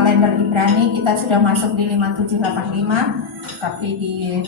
kalender Ibrani kita sudah masuk di 5785, tapi di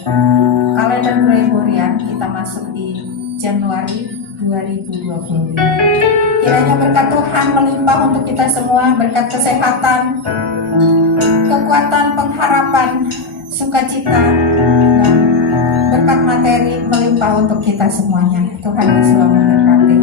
kalender Gregorian kita masuk di Januari 2020. Kiranya berkat Tuhan melimpah untuk kita semua, berkat kesehatan, kekuatan, pengharapan, sukacita, dan berkat materi melimpah untuk kita semuanya. Tuhan Yesus memberkati.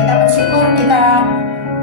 Kita bersyukur kita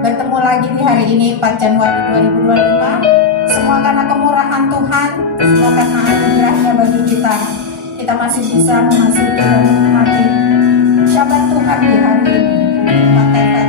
bertemu lagi di hari ini 4 Januari 2025. Semua karena kemurahan Tuhan, semua karena anugerahnya bagi kita. Kita masih bisa memasuki dan menikmati Syabat Tuhan di hari ini. Matius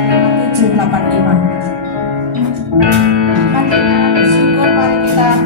5785. Mari kita bersyukur, mari kita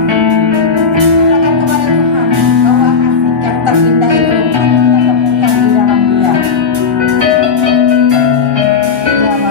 katakan kepada Tuhan bahwa kasih yang terindah itu mari kita temukan di dalam Dia. Ya Bapa.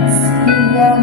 Kasih yang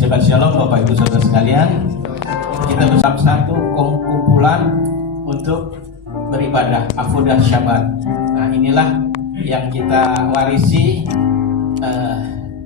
Shabbat Shalom Bapak Ibu Saudara sekalian. Kita bersama satu kumpulan untuk beribadah Afudah Syabat. Nah, inilah yang kita warisi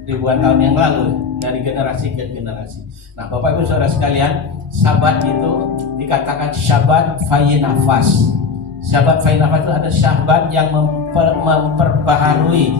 ribuan tahun yang lalu dari generasi ke generasi. Nah, Bapak Ibu Saudara sekalian, Sabat itu dikatakan Syabat Faye Nafas. Syabat Faye Nafas itu ada Syabat yang memperbaharui,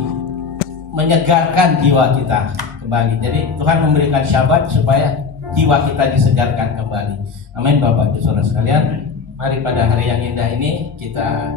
menyegarkan jiwa kita kembali. Jadi Tuhan memberikan Syabat supaya jiwa kita disegarkan kembali. Amin Bapak Ibu Saudara sekalian. Mari pada hari yang indah ini kita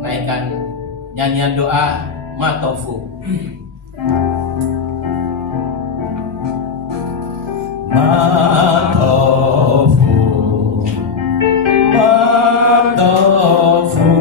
naikkan nyanyian doa Matofu. Matofu, Matofu,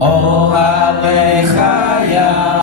oh Alechaya.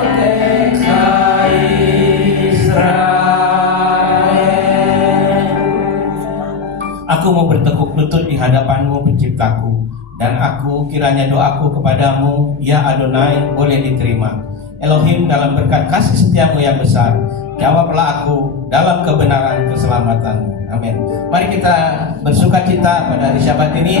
Aku mau bertekuk lutut di hadapanmu penciptaku, dan aku kiranya doaku kepadamu ya Adonai boleh diterima. Elohim, dalam berkat kasih setiamu yang besar, jawablah aku dalam kebenaran keselamatanmu. Amin. Mari kita bersukacita pada hari Syabat ini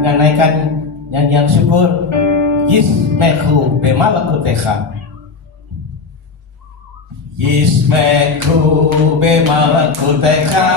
dengan naikkan nyanyian syukur Yismechu bemalakutecha. Yismechu bemalakutecha,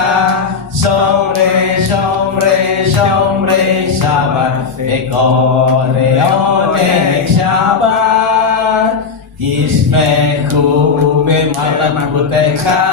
Shomre, Shomre, Shomre Shabbat, Vekoreone Shabbat. Yismechu bemalakutecha,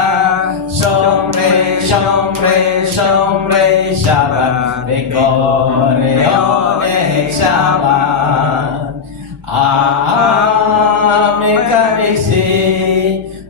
Shomre, Shomre, Shomre Shabbat, Vekoreone Shabbat.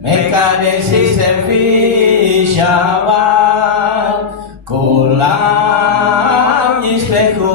Mekadesi servi Shabbat, kulam yispeku,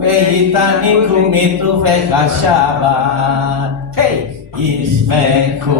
vehitani kumitu vecha Shabbat. Hey, yispeku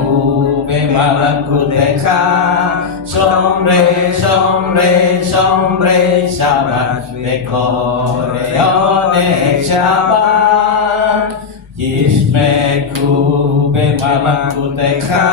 bemalakutecha, Shomre, Shomre, Shomre Shabbat, vekoreone Shabbat. Yismechu bemalakutecha,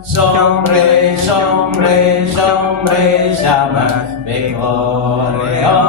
Shomre, Shomre, Shomre Shabbat, Vekoreone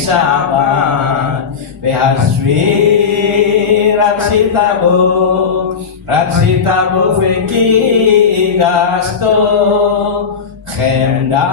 Shabbat, Vehashvi Ratsitabu Fiki Gasto Hendak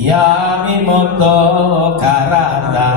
Yami Moto Karata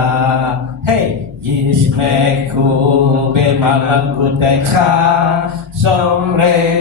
Hey Yismeku Bemalamku Tekha Somre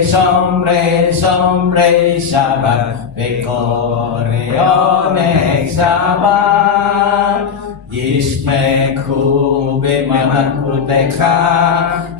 Sabat Bekoreonek Sabat Yismeku Bemalamku Tekha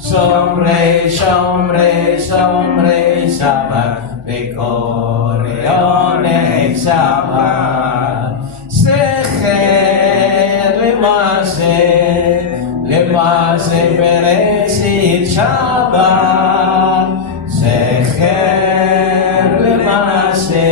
Somre Sabat Bekoreonek Sabat Seher Lemase Beresit Shabbat Seher Lemase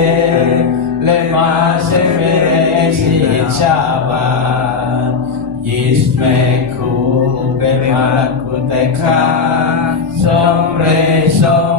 Beresit Shabbat Yismeku Bemalaku Tekha Somre Shabbat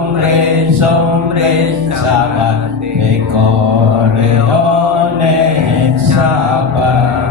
Bekoreonek Shabbat.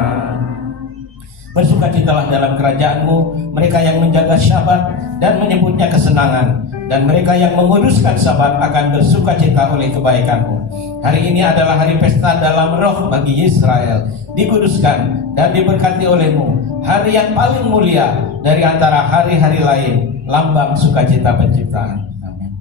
Bersukacitalah dalam kerajaan-Mu mereka yang menjaga Syabat dan menyebutnya kesenangan, dan mereka yang menguduskan Syabat akan bersukacita oleh kebaikan-Mu. Hari ini adalah hari pesta dalam roh bagi Israel, dikuduskan dan diberkati oleh-Mu, hari yang paling mulia dari antara hari-hari lain, lambang sukacita penciptaan. Amin.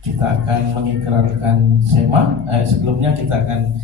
Kita akan mengikrarkan sema. Sebelumnya kita akan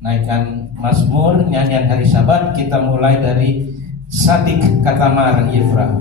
naikkan Mazmur nyanyian hari Sabat. Kita mulai dari Sadik Katamar Yefra,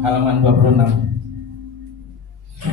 halaman 26.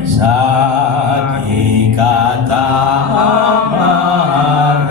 Sadik Katamar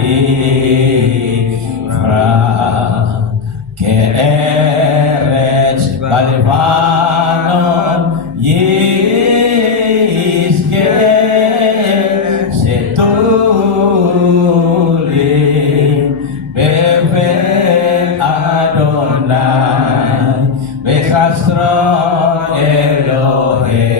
Yefra Keeret Balevanon Yisge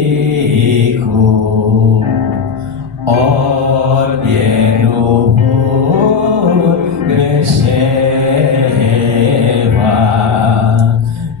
Yafriku Ordienu Beseva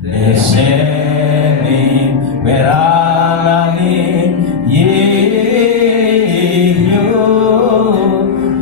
Leseni Beralani Yiyu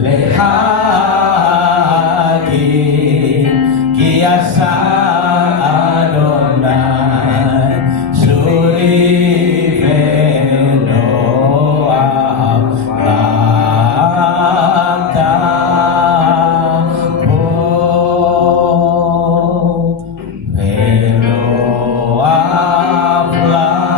Lehagi Kiasa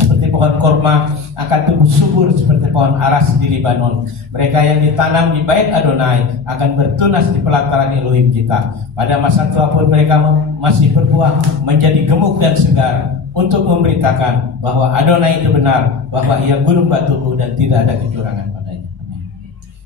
seperti pohon korma, akan tumbuh subur seperti pohon aras di Libanon. Mereka yang ditanam di Bait Adonai akan bertunas di pelataran Elohim kita. Pada masa tua pun mereka masih berbuah menjadi gemuk dan segar, untuk memberitakan bahwa Adonai itu benar, bahwa Ia gunung batuku dan tidak ada kecurangan padanya. Amin.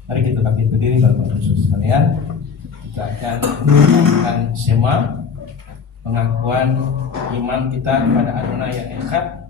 Mari kita bangkit berdiri Bapak Yesus sekalian. Kita akan menyanyikan Shema, pengakuan iman kita kepada Adonai yang Echad.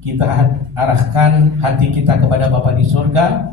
Kita arahkan hati kita kepada Bapa di surga,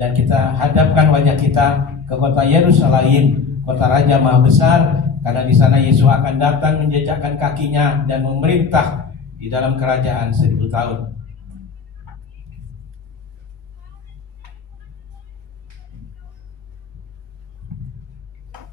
dan kita hadapkan wajah kita ke kota Yerusalem, kota Raja Maha Besar, karena di sana Yesus akan datang menjejakkan kakinya dan memerintah di dalam kerajaan 1000 tahun.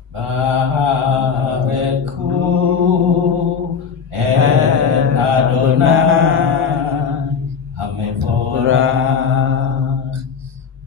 Bareku en Adonai Hamevorach,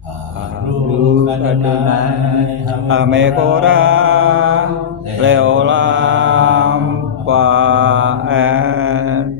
Baruch Adonai Hamevorach Leolam Vaed.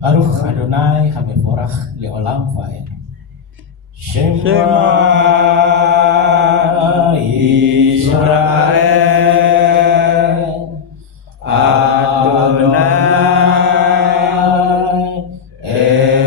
Baruch Adonai Hamevorach Leolam Vaed. Shema Israel Adonai Eloheinu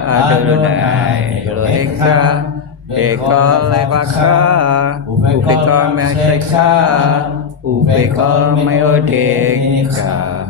Adonai Elohecha Bekol Levaka Ubekol Mesha Beka Ubekol Meodeka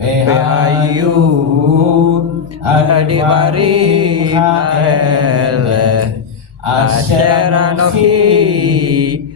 Behayu Adibari Haele Asyaranoki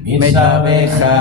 Misabeka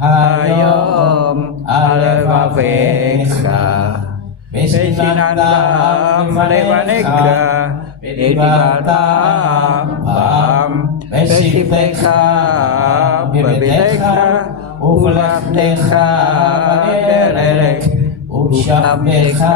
Hayom Alevaveka Besinandam Levaneka Edibata Bam Besipeka Bebeka Uflakdeka Derek Usyapeka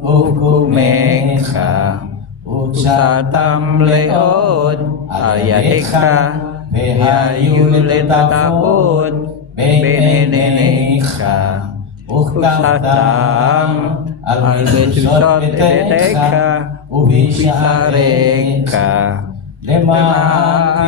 Ukumeka Uksatam Leod Ayadeka Behayu Letataput Beneneka Uksatam Al-Besusot Teteka Ubisareka Lema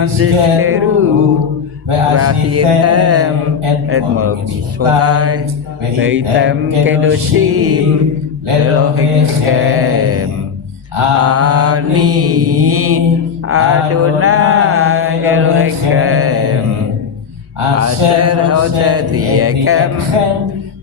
Ansisteru Beasitem Et Molgisotai Beitem Kedoshim Lelohechem Ani Adonai Elohechem Asher Hosetiechem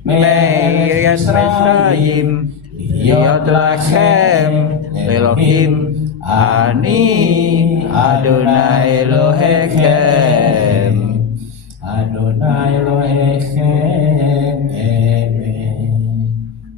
Meir Yisraelim Yod Lachem Elohim Ani Adonai Elohechem Adonai Elohechem.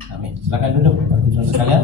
Amin. Silakan duduk Bapak Ibu sekalian.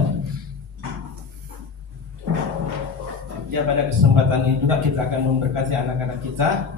Ya, pada kesempatan ini juga kita akan memberkati anak-anak kita.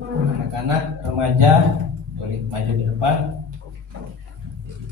Anak-anak remaja boleh maju ke depan.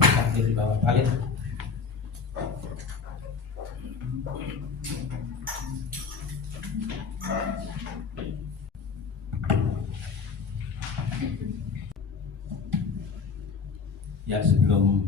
Sambil di bawah kalian. Ya, sebelum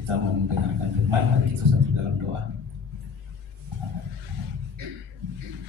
kita mendengarkan firman, mari kita satu dalam doa.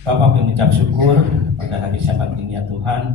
Bapa, kami mengucap syukur pada hari Sabat ini ya Tuhan,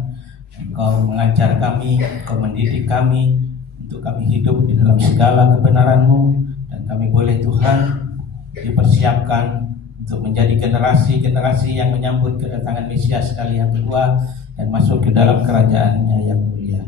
Engkau mengajar kami, Engkau mendidik kami untuk kami hidup di dalam segala kebenaran-Mu, dan kami boleh Tuhan dipersiapkan untuk menjadi generasi-generasi yang menyambut kedatangan Mesias sekali yang kedua dan masuk ke dalam kerajaan-Nya yang mulia.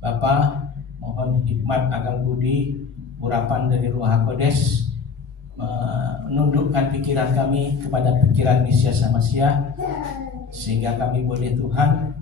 Bapa, mohon hikmat akal budi urapan dari Ruach HaKodes menundukkan pikiran kami kepada pikiran Mesias Masiah, sehingga kami boleh Tuhan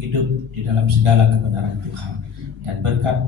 hidup di dalam segala kebenaran Tuhan, dan berkat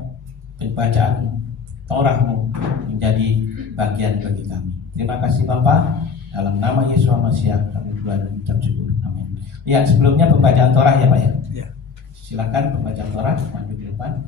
pembacaan Torah-Mu menjadi bagian bagi kami. Terima kasih Bapa, dalam nama Yesus Masiah kami berdoa dan ucap syukur. Amin. Ya, sebelumnya pembacaan Torah ya Pak ya. Ya. Silakan pembacaan Torah maju di depan.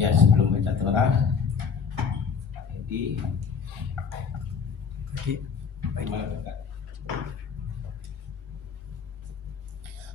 Ya, sebelum baca Torah, jadi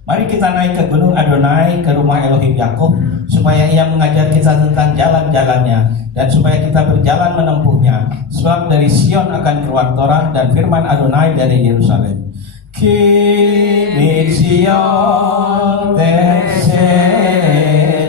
mari kita naik ke gunung Adonai, ke rumah Elohim Yakub, supaya Ia mengajar kita tentang jalan-jalannya, dan supaya kita berjalan menempuhnya. Sebab dari Sion akan keluar Torah dan firman Adonai dari Yerusalem. Ki Sion tekse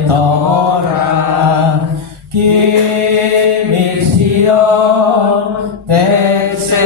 Torah, Ki Sion tekse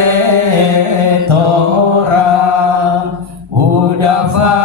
Torah, Udafa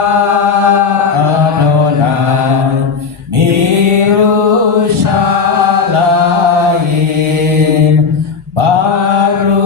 Adonai Mirushalayim, Baru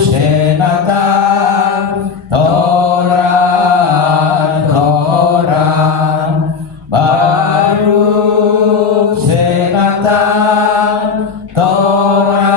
Senatan Torah, Baru Senatan Torah,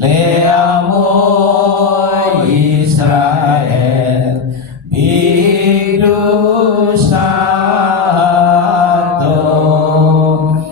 Leamo Israel Bidusato.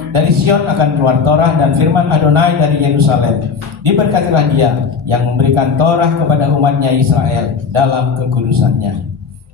Dari Sion akan keluar Torah dan firman Adonai dari Yerusalem. Diberkatilah Dia yang memberikan Torah kepada umatnya Israel dalam kekudusannya.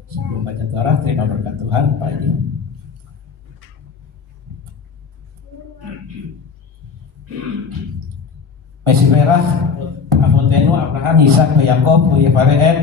Sebelum baca Torah, terima berkat Tuhan Pak Edi. Mesih merah, Apotenu, Abraham, Ishak, Yakob, Yefareet,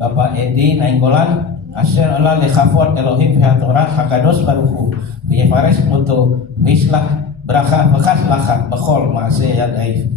Bapak Edi, Nainggolan, Asher Allah lekhafot Elohim fihatorah hakados baruhu Biyefares untuk Islah berakah bekas lakah Bekol ma'aseh yadaif.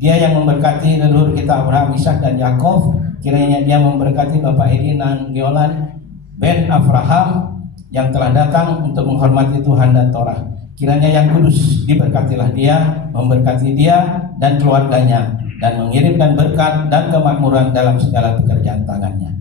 Dia yang memberkati leluhur kita Abraham, Ishak dan Yakov. Kiranya dia memberkati Bapak Edi dan Giolan Ben Abraham yang telah datang untuk menghormati Tuhan dan Torah. Kiranya yang kudus diberkatilah dia, memberkati dia dan keluarganya, dan mengirimkan berkat dan kemakmuran dalam segala pekerjaan tangannya.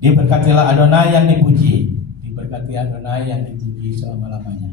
Diberkatilah Adonai yang dipuji, diberkati Adonai yang dipuji selama-lamanya.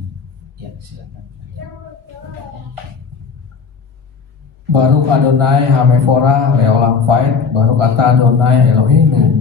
Ya, silakan. Baruch Adonai Hamefora Leolam Faid, Baruch Ata Adonai Eloheinu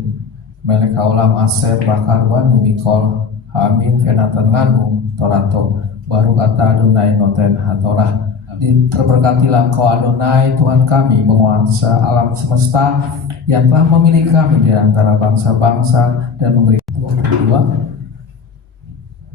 Melek Haolam Aser Bakar Banu Mikol Amin Venatan Lanu Torato, Baruch Ata Adonai Noten HaTorah. Terberkatilah Engkau Adonai Tuhan kami, penguasa alam semesta, yang telah memilih kami di antara bangsa-bangsa dan memberi 22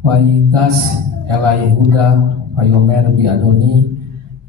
Wayigas Ela Yehuda Wayomer Bi Adoni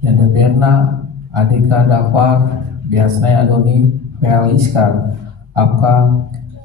Yandeberna Adika Dafar Biasnai Adoni Vealiskar Apka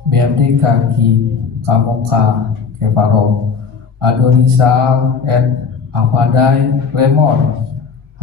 Berdeka Ki Kamoka Kefaro Adoni Saal Et Afadai Lemon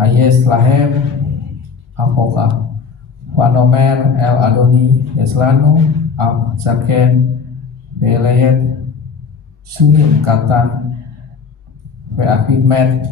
Hayes Lahem Apoka Wanomer El Adoni Yeslanu Am Zaken Beleyet Sunim Katan Veafimet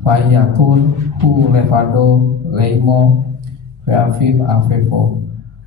Fayatun Hu Levado Leimo Veafim Afepo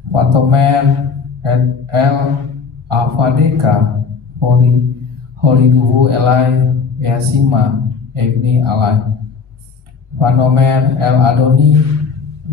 Watomer El Afadeka Holiduhu Elai Yasima Ebni Alai Wanomer El Adoni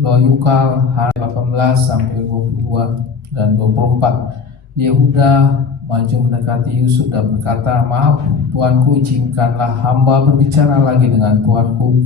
Loyukal hari 18 sampai 22 dan 24. Yehuda maju mendekati Yusuf dan berkata, "Maaf, tuanku, izinkanlah hamba berbicara lagi dengan tuanku.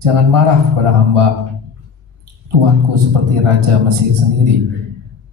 Jangan marah kepada hamba tuanku seperti Raja Mesir sendiri.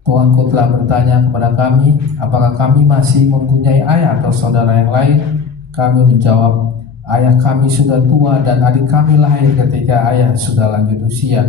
Tuanku telah bertanya kepada kami, apakah kami masih mempunyai ayah atau saudara yang lain? Kami menjawab, ayah kami sudah tua dan adik kami lahir ketika ayah sudah lanjut usia.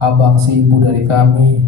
Abang si ibu dari kami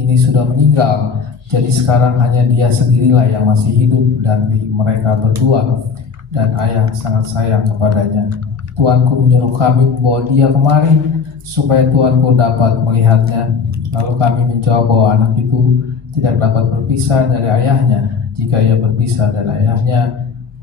ini sudah meninggal, jadi sekarang hanya dia sendirilah yang masih hidup dari mereka berdua, dan ayah sangat sayang kepadanya. Tuanku menyuruh kami membawa dia kemari supaya tuanku dapat melihatnya. Lalu kami menjawab bahwa anak itu tidak dapat berpisah dari ayahnya. Jika ia berpisah dari ayahnya,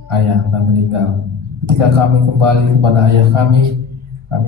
ayah akan meninggal. Ketika kami kembali kepada ayah kami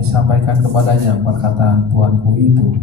sampaikan kepadanya perkataan tuanku itu.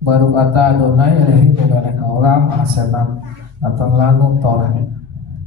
Baru kata Adonai Elohim melek olam asenat natan lanu torah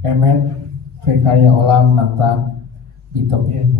emet pekaya olam natan bitopien.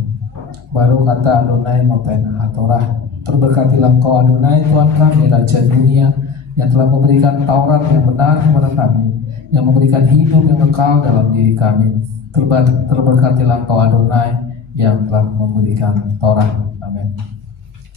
Baru kata Adonai noten hatorah. Terberkatilah Engkau Adonai Tuhan kami, Raja dunia, yang telah memberikan Taurat yang benar kepada kami, yang memberikan hidup yang kekal dalam diri kami. Terberkatilah Engkau Adonai yang telah memberikan Taurat. Amin.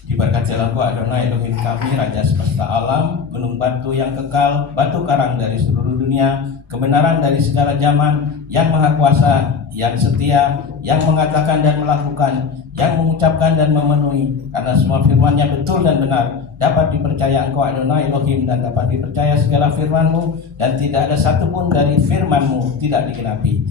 Diberkatilah Engkau Adonai Elohim kami, Raja semesta alam, gunung batu yang kekal, batu karang dari seluruh dunia, kebenaran dari segala zaman, yang maha kuasa, yang setia, yang mengatakan dan melakukan, yang mengucapkan dan memenuhi, karena semua firman-Nya betul dan benar. Dapat dipercaya Engkau Adonai Elohim, dan dapat dipercaya segala firman-Mu, dan tidak ada satupun dari firman-Mu tidak digenapi,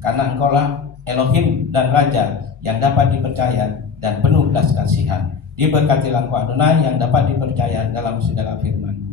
karena Engkaulah Elohim dan Raja yang dapat dipercaya dan penuh belas kasihan. Diberkatilah Engkau Adonai yang dapat dipercaya dalam segala firman-Mu.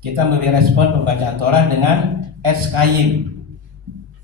Kita memberi respon pembacaan Torah dengan Eskayim,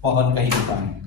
pohon kehidupan.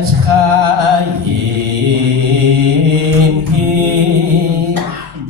Eskayim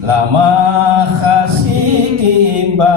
lama khasikim ba,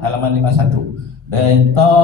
halaman 51. Beto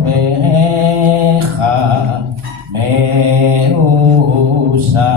meha meusa.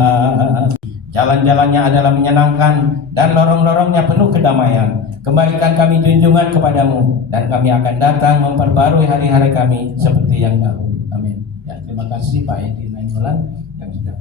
Jalan-jalannya adalah menyenangkan dan lorong-lorongnya penuh kedamaian. Kembalikan kami junjungan kepadamu, dan kami akan datang memperbarui hari-hari kami seperti yang dahulu. Amin. Ya, terima kasih Pak Edi Nainggolan yang sudah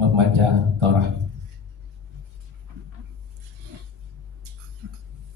membaca Torah.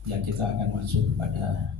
Ya, kita akan masuk kepada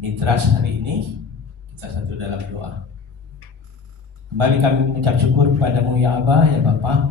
Nitras hari ini. Kita satu dalam doa. Kembali kami mengucap syukur kepadamu ya Abah, ya Bapa,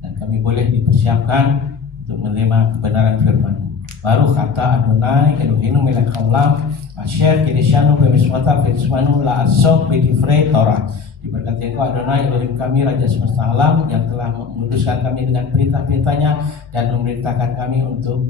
dan kami boleh dipersiapkan untuk menerima kebenaran firman-Mu. Baru kata Adonai Eloheinu melech haolam asher kideshanu b'mitzvotav v'tzivanu la'asok b'divrei Torah. Diberkati Engkau Adonai Elohim kami, Raja semesta alam, yang telah menguduskan kami dengan perintah-perintahnya dan memerintahkan kami untuk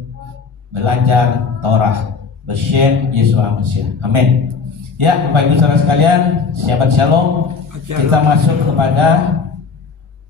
belajar Torah. B'Shem Yeshua Mashiach. Amin. Ya, Bapak Ibu Saudara sekalian, sahabat Shalom, kita masuk kepada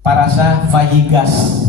parasha Vayigas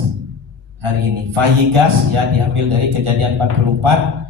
hari ini. Vayigas ya diambil dari Kejadian 44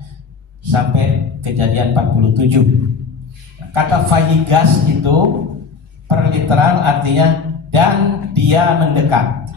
sampai Kejadian 47. Kata Vayigas itu perliteral artinya dan dia mendekat.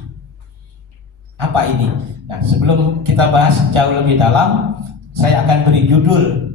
Apa ini? Nah, sebelum kita bahas jauh lebih dalam, saya akan beri judul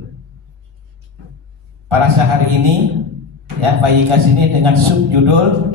parasha hari ini ya, Vayigas ini dengan subjudul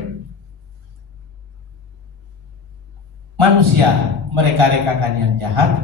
manusia mereka-rekakan yang jahat,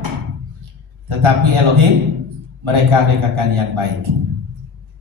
tetapi Elohim mereka-rekakan yang baik.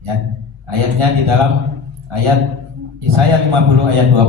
Ya, ayatnya di dalam ayat Yesaya 50 ayat 20.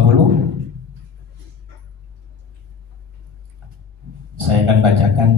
Saya akan bacakan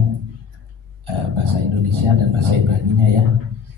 bahasa Indonesia dan bahasa Ibraninya ya.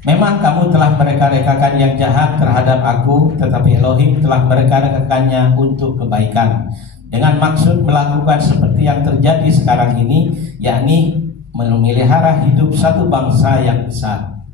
Memang kamu telah mereka-rekakan yang jahat terhadap aku, tetapi Elohim telah mereka-rekakannya untuk kebaikan, dengan maksud melakukan seperti yang terjadi sekarang ini, yakni memelihara hidup satu bangsa yang besar.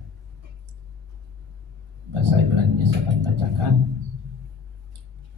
Bahasa Ibrani saya akan bacakan.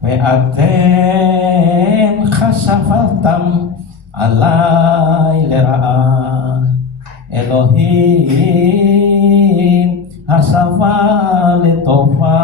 Ve'atem khasafaltam alai lera'a Elohim hasafa letofa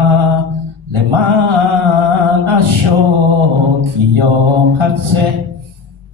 leman asyok yom hatseh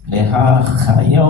lehachayon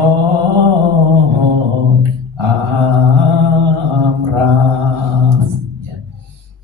amraf. Ya.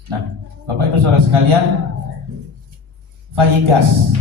Nah, Bapak Ibu Saudara sekalian, Vayigas,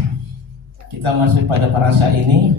kita masuk pada parasha ini,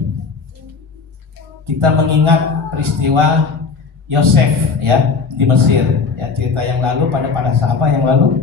kita mengingat peristiwa Yosef ya di Mesir. Ya, cerita yang lalu pada parasha apa yang lalu?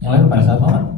Yang lalu parasha apa?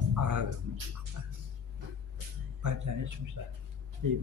Bacanya susah. Di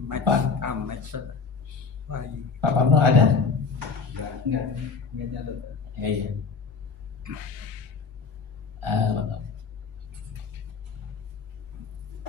Pak Pablo ada? Enggak nyatet. Iya.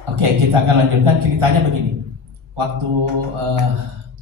Oke, kita akan lanjutkan ceritanya begini. Waktu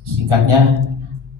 singkatnya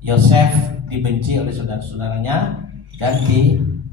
Yosef dibenci oleh saudara-saudaranya dan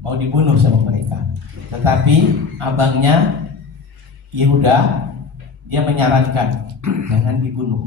mau dibunuh sama mereka. Tetapi abangnya Yehuda dia menyarankan jangan dibunuh,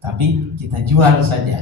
tapi kita jual saja.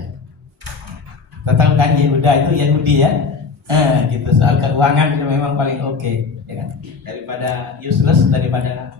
Tahu kan Yehuda itu Yahudi ya, gitu, soal keuangan itu memang paling oke, ya kan? Daripada useless, daripada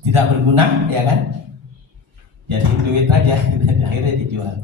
tidak berguna, ya kan? Jadi duit aja, akhirnya dijual.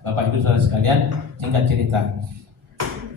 Bapak Ibu Saudara sekalian, singkat cerita,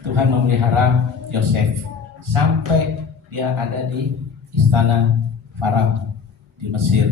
Tuhan memelihara Yosef sampai dia ada di istana Farao di Mesir.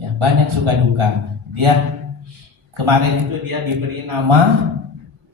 Ya, banyak suka duka. Dia kemarin itu dia diberi nama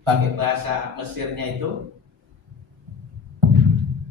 pakai bahasa Mesirnya itu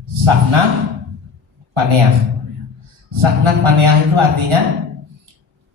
Safnah Paneah. Safnah Paneah itu artinya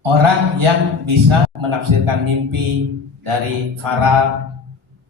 orang yang bisa menafsirkan mimpi dari Farao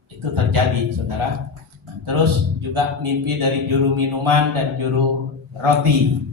itu terjadi, saudara. Nah, terus juga mimpi dari juru minuman dan juru roti.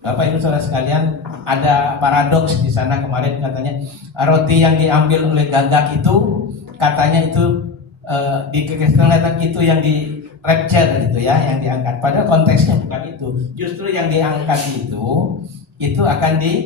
Bapak Ibu Saudara sekalian, ada paradoks di sana kemarin, katanya roti yang diambil oleh gagak itu katanya itu di Kristen itu yang di rapture gitu ya, yang diangkat. Padahal konteksnya bukan itu. Justru yang diangkat itu akan di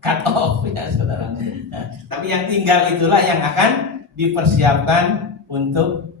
cut off ya saudara. Nah, tapi yang tinggal itulah yang akan dipersiapkan untuk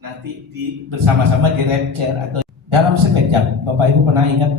nanti bersama-sama di rapture atau dalam sekejap. Bapak Ibu pernah ingat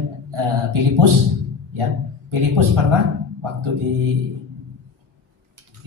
Filipus ya? Filipus pernah waktu di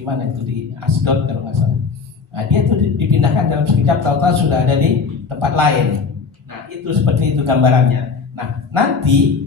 mana itu, di Asdod kalau nggak salah. Nah, dia tuh dipindahkan dalam sekejap, tahu-tahu sudah ada di tempat lain. Nah, itu seperti itu gambarannya. Nah, nanti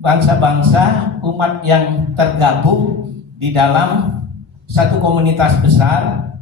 bangsa-bangsa umat yang tergabung di dalam satu komunitas besar,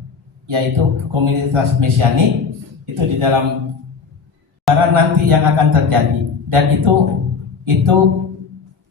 yaitu komunitas mesianik, itu di dalam gambaran nanti yang akan terjadi, dan itu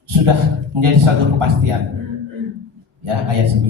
sudah menjadi satu kepastian. ya, ayat 9.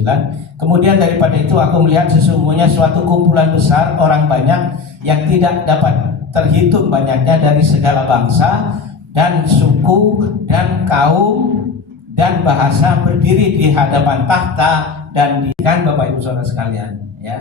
Kemudian daripada itu aku melihat sesungguhnya suatu kumpulan besar orang banyak yang tidak dapat terhitung banyaknya dari segala bangsa dan suku dan kaum dan bahasa berdiri di hadapan tahta dan di kan Bapak Ibu Saudara sekalian, ya.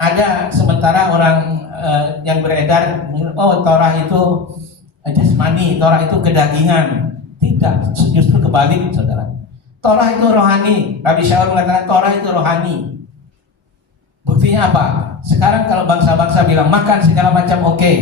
Ada sementara orang yang beredar, oh Torah itu jasmani, Torah itu kedagingan. Tidak, justru kebalik, saudara. Torah itu rohani. Rabbi Shaul mengatakan Torah itu rohani. Buktinya apa? Sekarang kalau bangsa-bangsa bilang makan segala macam oke,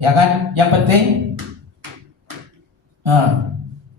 ya kan? Yang penting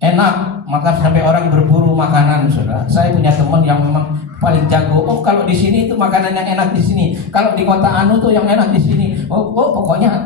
enak, maka sampai orang berburu makanan, saudara. Saya punya teman yang memang paling jago. Oh kalau di sini itu makanan yang enak di sini. Kalau di kota Anu tuh yang enak di sini. Oh pokoknya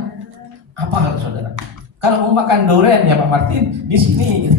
apa, saudara? Kalau mau makan durian ya Pak Martin di sini. Gitu.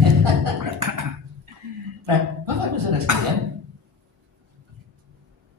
Nah, Bapak Ibu Saudara sekalian,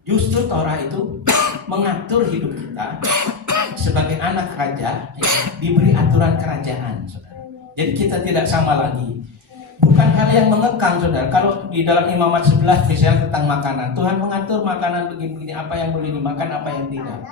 justru Torah itu mengatur hidup kita sebagai anak raja, ya, diberi aturan kerajaan, saudara. Jadi kita tidak sama lagi. Bukan hal yang mengekang, saudara. Kalau di dalam Imamat 11 misalnya tentang makanan, Tuhan mengatur makanan begini-begini, apa yang boleh dimakan, apa yang tidak.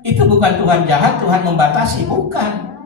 Itu bukan Tuhan jahat, Tuhan membatasi, bukan.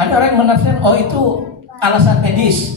Ada orang yang menafsirkan, oh itu alasan medis.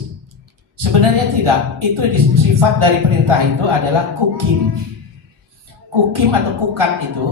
Sebenarnya tidak. Itu sifat dari perintah itu adalah kukim. Kukim atau kukat itu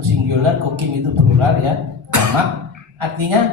singular, kukim itu plural ya, jamak. Artinya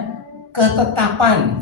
ketetapan.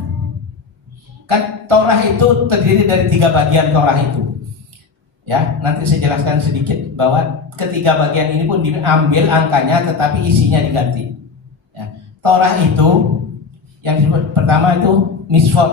Kan Torah itu terdiri dari 3 bagian Torah itu. Ya, nanti saya jelaskan sedikit bahwa ketiga bagian ini pun diambil angkanya, tetapi isinya diganti. Ya. Torah itu yang disebut pertama itu miswot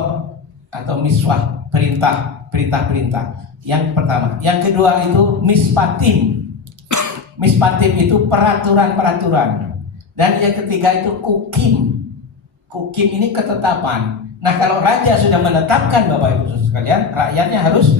atau miswah, perintah. Yang pertama. Yang kedua itu mispatim. Mispatim itu peraturan. Dan yang ketiga itu kukim. Kukim ini ketetapan. Nah, kalau raja sudah menetapkan, Bapak Ibu sekalian, rakyatnya harus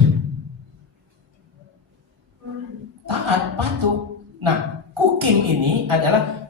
taat, patuh. Nah, kukim ini adalah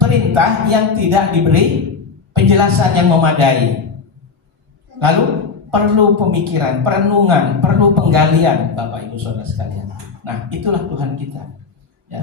perintah yang tidak diberi penjelasan yang memadai. Lalu perlu pemikiran, perenungan, perlu penggalian, Bapak Ibu Saudara sekalian. Nah, itulah Tuhan kita. Ya.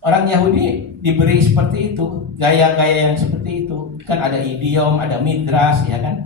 Orang Yahudi diberi seperti itu, gaya-gaya yang seperti itu. Kan ada idiom, ada midras, ya kan?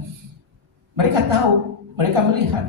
Mereka tahu, mereka melihat.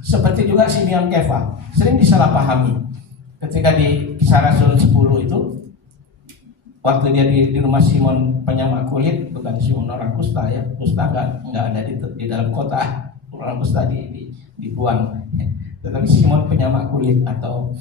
Seperti juga Simeon Kefa, sering disalahpahami. Ketika di Kisah Rasul 10 itu, waktu dia di rumah Simon penyamak kulit, bukan Simon orang kusta ya, kusta nggak ada di dalam kota, orang kusta dibuang. Tetapi Simon penyamak kulit atau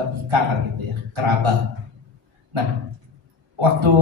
ikar gitu ya, kerabat. Nah, waktu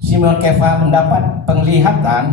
Simon Kefa mendapat penglihatan,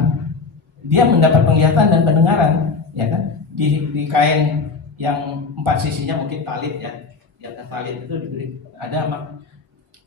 dia mendapat penglihatan dan pendengaran, ya kan? Di kain yang 4 sisinya mungkin talit ya, di atas talit itu diberi ada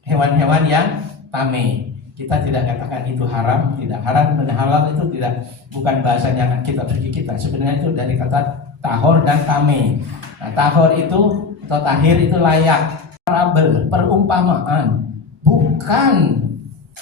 hewan-hewan yang tame. Kita tidak katakan itu haram, tidak haram dan halal itu tidak, bukan bahasanya kitab suci kita. Sebenarnya itu dari kata tahor dan tame. Nah, tahor itu atau tahir itu layak, parabel, perumpamaan. Bukan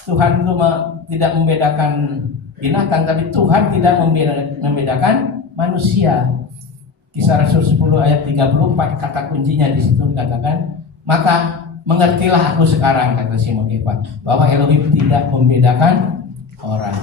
Tuhan itu tidak membedakan binatang, tapi Tuhan tidak membedakan manusia. Kisah Rasul 10 ayat 34 kata kuncinya di situ dikatakan, maka mengertilah aku sekarang, kata Simon Kefa, bahwa Elohim tidak membedakan orang.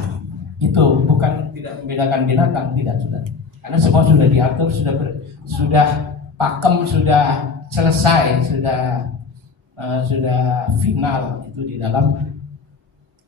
Itu bukan tidak membedakan binatang, tidak, sudah. Karena semua sudah diatur, sudah pakem, sudah selesai, sudah final itu di dalam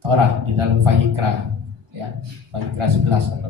Torah, di dalam Vayikra, ya, Vayikra 11 atau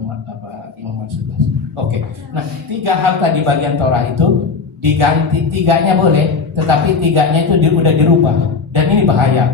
Imamat 11. Oke. Nah, 3 hal tadi bagian Torah itu diganti, 3-nya boleh, tetapi 3-nya itu udah dirubah, dan ini bahaya.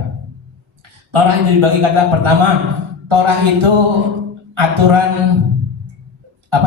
Torah itu dibagi kata pertama, Torah itu aturan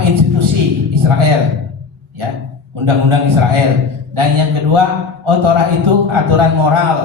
institusi Israel, ya, undang-undang Israel. Dan yang kedua, Torah itu aturan moral.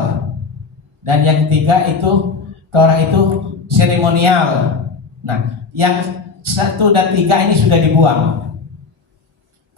Dan yang ketiga itu Torah itu seremonial. Nah, yang 1 dan 3 ini sudah dibuang.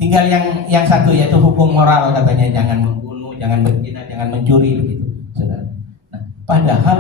Tinggal yang 1 yaitu hukum moral, katanya jangan membunuh, jangan berzina, jangan mencuri begitu, saudara. Nah, padahal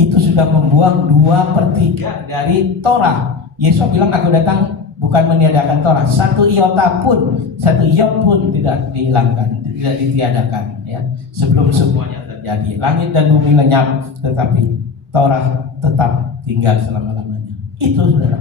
itu sudah membuang 2/3 dari Torah. Yesus bilang aku datang bukan meniadakan Torah. Satu iota pun, satu iot pun tidak dihilangkan, tidak ditiadakan. Ya, sebelum semuanya terjadi, langit dan bumi lenyap, tetapi Torah tetap tinggal selama-lamanya. Itu saudara.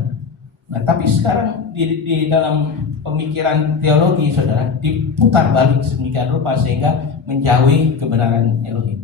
Nah, tapi sekarang di dalam pemikiran teologi saudara diputar balik sedemikian rupa sehingga menjauhi kebenaran Elohim.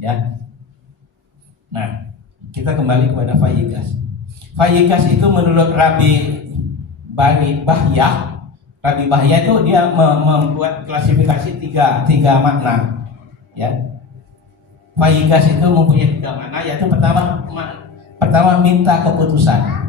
Ya. Nah, kita kembali kepada Vaihigas. Vaihigas itu menurut Rabbi Bahya itu dia membuat klasifikasi tiga makna. Ya. Vaihigas itu mempunyai tiga makna, yaitu pertama minta keputusan.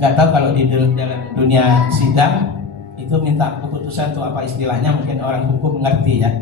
Gak tahu kalau di dalam dunia sidang itu minta keputusan itu apa istilahnya, mungkin orang hukum mengerti ya.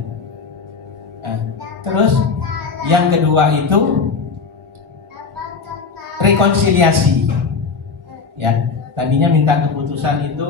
Nah, terus yang kedua itu rekonsiliasi. Ya, tadinya minta keputusan itu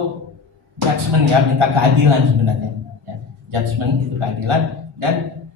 judgment ya, minta keadilan sebenarnya. Ya, judgment itu keadilan, dan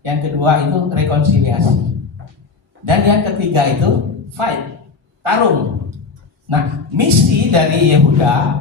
yang kedua itu rekonsiliasi. Dan yang ketiga itu fight, tarung. Nah, misi dari Yehuda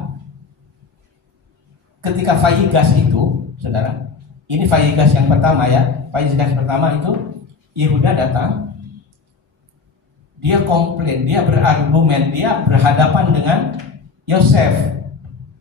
ketika Vaihigas itu, saudara, ini Vaihigas yang pertama ya. Vaihigas pertama itu Yehuda datang, dia komplain, dia berargumen, dia berhadapan dengan Yosef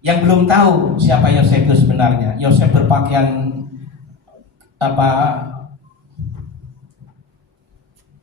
yang belum tahu siapa Yosef itu sebenarnya. Yosef berpakaian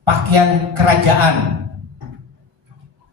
pakaian kerajaan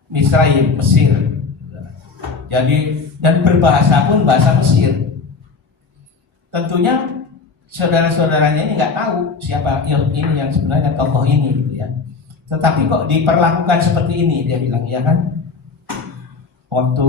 Misraim, Mesir. Jadi dan berbahasa pun bahasa Mesir. Tentunya saudara-saudaranya ini nggak tahu siapa ini yang sebenarnya tokoh ini gitu ya. Tetapi kok diperlakukan seperti ini, dia bilang ya kan. Waktu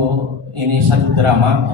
ini satu drama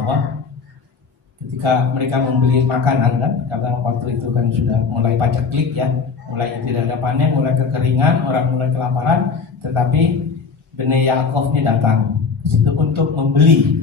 ketika mereka membeli makanan kan, karena waktu itu kan sudah mulai paceklik ya, mulai tidak ada panen, mulai kekeringan, orang mulai kelaparan, tetapi Bene Yaakov ini datang situ untuk membeli,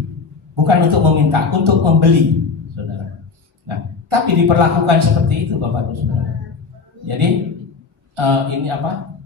bukan untuk meminta, untuk membeli, saudara. Nah, tapi diperlakukan seperti itu, Bapak Ibu Saudara. Jadi ini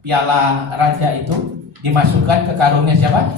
piala raja itu dimasukkan ke karungnya siapa?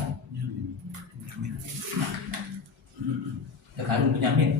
Ke karung Benyamin.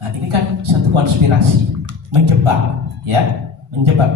Nah, ini kan satu konspirasi, menjebak, ya, menjebak.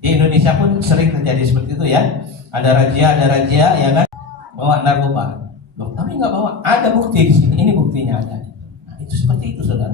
Di Indonesia pun sering terjadi seperti itu ya. Ada raja ya kan, bawa narkoba. Loh, kami nggak bawa. Ada bukti di sini. Ini buktinya ada. Nah, itu seperti itu, saudara.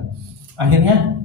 Akhirnya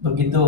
begitu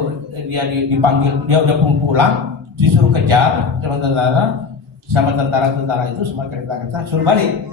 dia dipanggil, dia udah pulang, disuruh kejar sama tentara itu, sama kereta-kereta, suruh balik.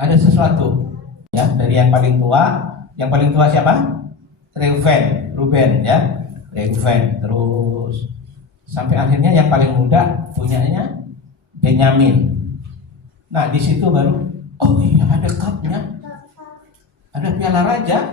Ada sesuatu ya dari yang paling tua. Yang paling tua siapa? Ruben ya. Reuben, terus sampai akhirnya yang paling muda punyanya Benyamin. Nah, di situ baru oh iya, ada cupnya, ada piala raja.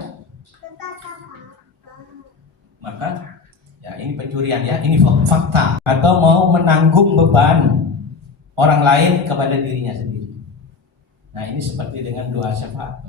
Maka ya ini pencurian ya, ini fakta. Atau mau menanggung beban orang lain kepada dirinya sendiri. Nah, ini seperti dengan doa syafaat.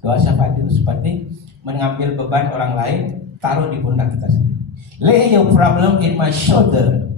Doa syafaat itu seperti mengambil beban orang lain, taruh di pundak kita sendiri. Lay your problem in my shoulder.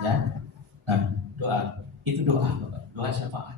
Ya. Nah, doa syafaat.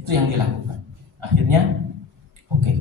Itu yang dilakukan. Akhirnya oke,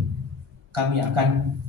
kami akan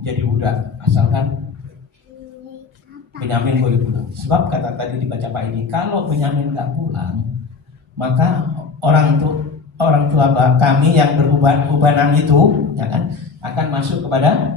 menjadi budak asalkan Benyamin boleh pulang. Sebab kata tadi dibaca Pak ini, kalau Benyamin nggak pulang, maka orang tua kami yang berubanan itu ya kan, akan masuk kepada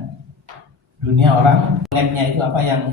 dunia orang. Netnya itu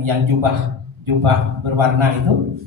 yang jubah berwarna itu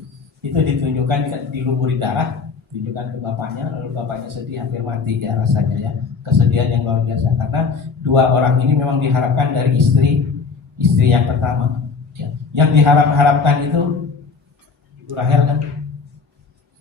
ditunjukkan, dilumuri darah, ditunjukkan ke bapaknya, lalu bapaknya sedih hampir mati ya rasanya ya, kesedihan yang luar biasa karena dua orang ini memang diharapkan dari istri yang pertama ya. Yang diharapkan itu Ibu Rahel kan,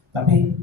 tapi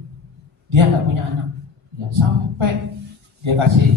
dia nggak punya anak ya, sampai dia kasih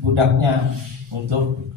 budaknya untuk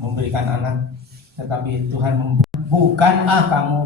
memberikan anak, tetapi Tuhan bukan kamu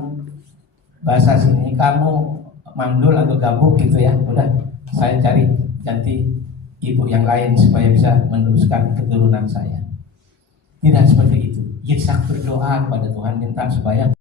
bahasa sini kamu mandul atau gabuk gitu ya, udah saya cari ganti ibu yang lain supaya bisa meneruskan keturunan saya. Tidak seperti itu. Yitzhak berdoa kepada Tuhan, minta supaya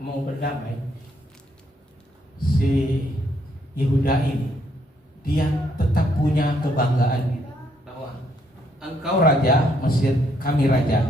mau berdamai. Si Yehuda ini, dia tetap punya kebanggaan bahwa engkau raja Mesir, kami raja.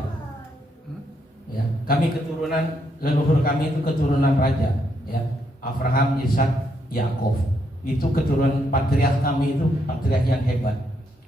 Ya, kami keturunan, leluhur kami itu keturunan raja. Ya, Abraham, Ishak, Yakov. Itu keturunan patriark kami, itu patriark yang hebat,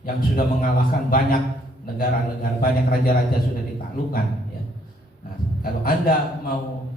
yang sudah mengalahkan banyak negara-negara, banyak raja-raja sudah ditaklukkan. Ya. Nah, kalau Anda mau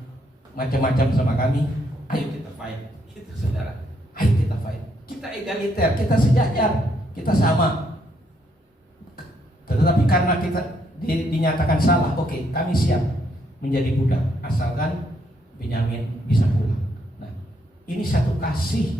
macam-macam sama kami, ayo kita fight. Itu saudara, ayo kita fight. Kita egaliter, kita sejajar, kita sama. Tetapi karena kita dinyatakan salah, oke, kami siap menjadi budak asalkan Benyamin bisa pulang. Nah, ini satu kasih,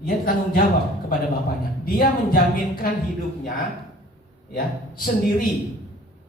dia tanggung jawab kepada bapaknya. Dia menjaminkan hidupnya ya sendiri.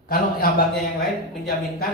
Kalau abangnya yang lain menjaminkan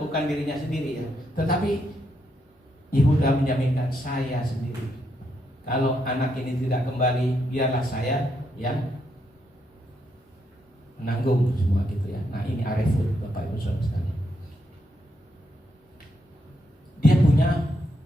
bukan dirinya sendiri ya, tetapi Yehuda menjaminkan saya sendiri. Kalau anak ini tidak kembali, biarlah saya yang menanggung semua gitu ya. Nah, ini arefut Bapak Ibu Saudara sekalian. Dia punya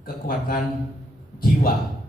kekuatan jiwa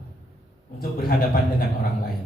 untuk berhadapan dengan orang lain.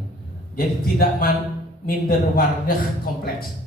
Jadi tidak minder wardah kompleks,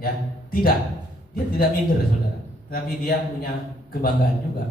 ya tidak. Dia tidak minder saudara, tapi dia punya kebanggaan juga,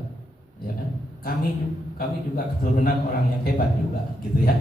ya kan? Kami juga keturunan orang yang hebat juga, gitu ya.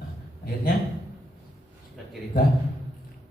Nah, akhirnya cerita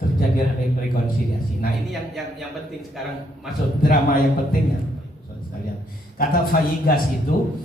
terjadi rekonsiliasi. Nah, ini yang penting sekarang, masuk drama yang penting ya, saudara sekalian. Kata Vayigas itu,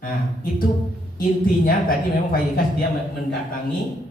nah itu intinya tadi memang Vayigas dia mendatangi,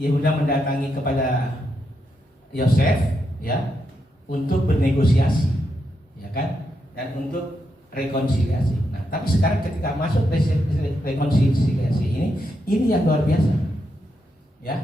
Yehuda mendatangi kepada Yosef ya untuk bernegosiasi, ya kan, dan untuk rekonsiliasi. Nah, tapi sekarang ketika masuk rekonsiliasi ini yang luar biasa, ya.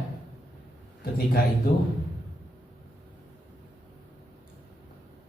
Ketika itu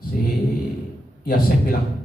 si Yosef bilang,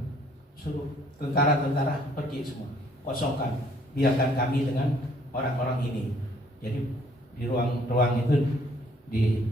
suruh tentara-tentara pergi semua, kosongkan, biarkan kami dengan orang-orang ini. Jadi di ruang itu di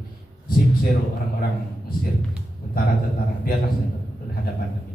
Sipsero, orang-orang Mesir, tentara-tentara, biarlah berhadapan kami.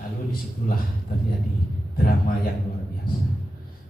Lalu disitulah terjadi drama yang luar biasa.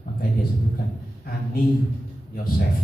Makanya dia sebutkan Ani Yosef.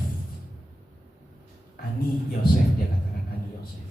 Ani Yosef, dia katakan Ani Yosef.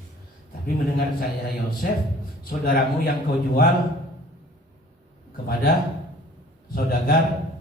Tapi mendengar saya Yosef, saudaramu yang kau jual kepada saudagar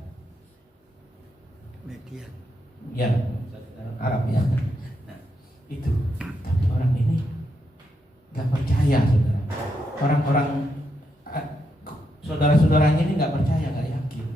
media ya Arab ya. Nah, itu. Tapi orang ini nggak percaya saudara. Orang-orang saudara-saudaranya ini nggak percaya, nggak yakin.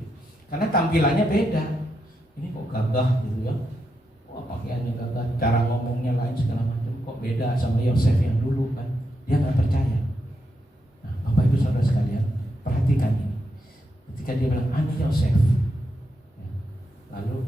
Karena tampilannya beda. Ini kok gagah gitu ya. Wah, pakaiannya gagah, cara ngomongnya lain segala macam. Kok beda sama Yosef yang dulu kan? Dia nggak percaya. Nah, Bapak Ibu Saudara sekalian, perhatikan ini. Ketika dia bilang Ani Yosef, lalu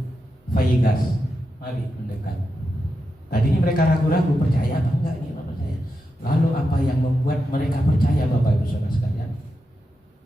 Vayigas, mari mendekat. Tadinya mereka ragu-ragu, percaya apa enggak ini, apa percaya. Lalu apa yang membuat mereka percaya Bapak Ibu Saudara sekalian?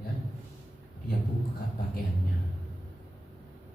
Ya, dia buka pakaiannya.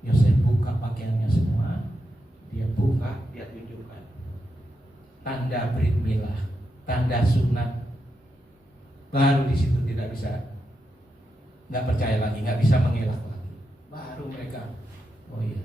Yosef buka pakaiannya semua. Dia buka, dia tunjukkan tanda brit milah, tanda sunat. Baru di situ tidak bisa, nggak percaya lagi, nggak bisa mengelak lagi. Baru mereka, oh iya.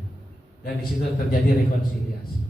Dan di situ terjadi rekonsiliasi.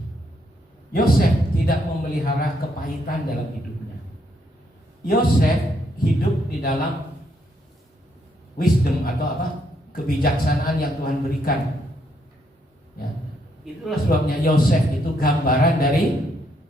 Yosef tidak memelihara kepahitan dalam hidupnya. Yosef hidup di dalam wisdom atau apa? Kebijaksanaan yang Tuhan berikan. Ya. Itulah sebabnya Yosef itu gambaran dari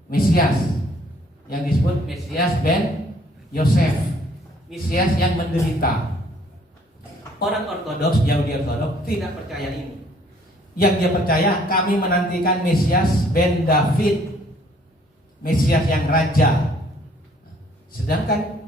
Mesias, yang disebut Mesias ben Yosef, Mesias yang menderita. Orang Ortodoks, Yahudi Ortodoks tidak percaya ini. Yang dia percaya, kami menantikan Mesias ben David, Mesias yang raja. Sedangkan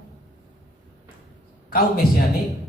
kaum Mesianik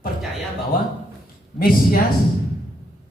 percaya bahwa Mesias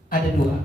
ada dua,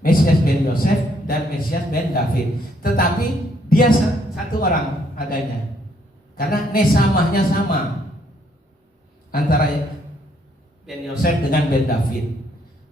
Mesias ben Yosef dan Mesias ben David. Tetapi dia satu orang adanya, karena nesamahnya sama antara Ben Yosef dengan Ben David.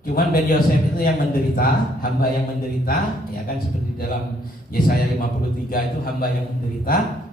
Cuman Ben Yosef itu yang menderita, hamba yang menderita, ya kan, seperti dalam Yesaya 53 itu hamba yang menderita.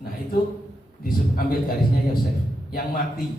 Nah, itu diambil garisnya Yosef yang mati.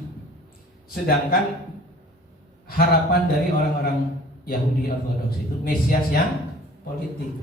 Sedangkan harapan dari orang-orang Yahudi Ortodoks itu Mesias yang politik,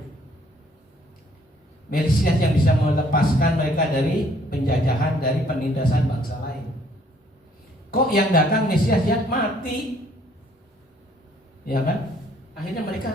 Mesias yang bisa melepaskan mereka dari penjajahan, dari penindasan bangsa lain. Kok yang datang Mesias yang mati? Ya kan? Akhirnya mereka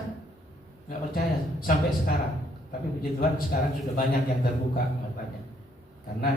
nggak percaya sampai sekarang. Tapi puji Tuhan sekarang sudah banyak yang terbuka matanya, karena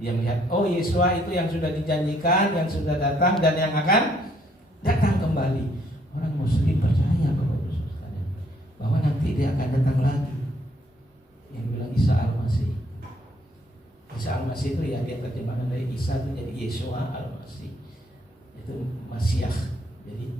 dia melihat, oh Yesus itu yang sudah dijanjikan, yang sudah datang dan yang akan datang kembali. Orang Muslim percaya bahwa nanti dia akan datang lagi. Yang bilang Isa Al-Masih. Isa Al-Masih itu ya dia terjemahan dari Isa itu jadi Yeshua Al-Masih. Itu Masiah. Jadi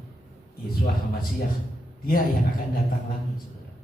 Yeshua Al-Masiah, dia yang akan datang lagi, saudara.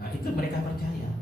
Nah, itu mereka percaya.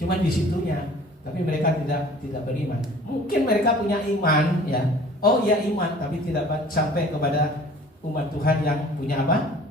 Cuma di situnya, tapi mereka tidak beriman. Mungkin mereka punya iman ya. Oh ya iman, tapi tidak sampai kepada umat Tuhan yang punya apa?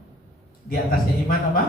Di atasnya iman apa?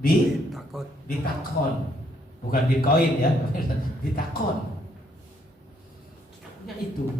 Ditakon. Bukan Bitcoin ya, ditakon. Ya itu.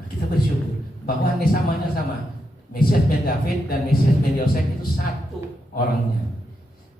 Nah, kita bersyukur bahwa ini samanya sama. Mesias ben David dan Mesias ben Yosef itu satu orangnya.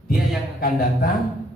Dia yang akan datang,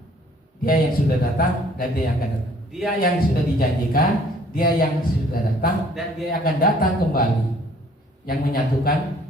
dia yang sudah datang, dan dia yang akan datang. Dia yang sudah dijanjikan, dia yang sudah datang, dan dia yang akan datang kembali, yang menyatukan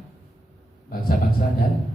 bangsa-bangsa dan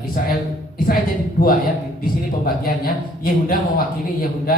Israel. Israel jadi dua ya. Di sini pembagiannya, Yehuda mewakili Yehuda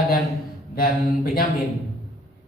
dan Benyamin.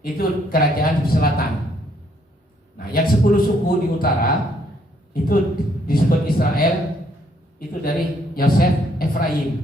Itu kerajaan di selatan. Nah, yang 10 suku di utara itu disebut Israel, itu dari Yosef, Efraim.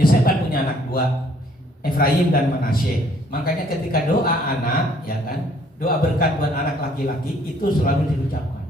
Yosef kan punya anak dua, Efraim dan Manasye. Makanya ketika doa anak, ya kan, doa berkat buat anak laki-laki itu selalu diucapkan.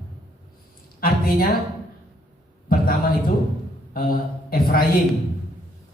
Artinya pertama itu Efraim.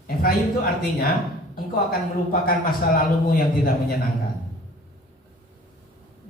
Efraim itu artinya engkau akan melupakan masa lalumu yang tidak menyenangkan.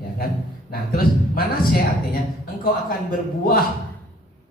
Ya kan? Nah, terus Manasye artinya engkau akan berbuah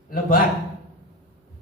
lebat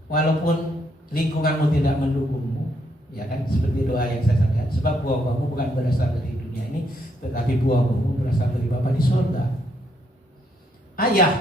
walaupun lingkunganmu tidak mendukungmu. Ya kan? Seperti doa yang saya sampaikan, sebab buah-buahmu bukan berasal dari dunia ini, tetapi buah-buahmu berasal dari Bapa di surga. Ayah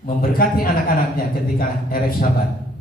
memberkati anak-anaknya ketika Erev Sabat.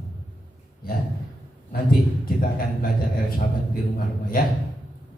Ya, nanti kita akan belajar Erev Sabat di rumah-rumah ya.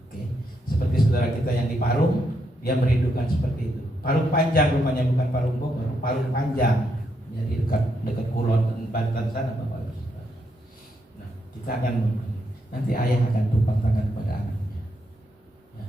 Oke. Seperti saudara kita yang di Parung, dia merindukan seperti itu. Parung panjang rupanya, bukan Parung Bogor, Parung panjang. Jadi dekat Kulon Banten sana Bapak. Nah, kita akan nanti ayah akan tumpang tangan pada anaknya. Ya.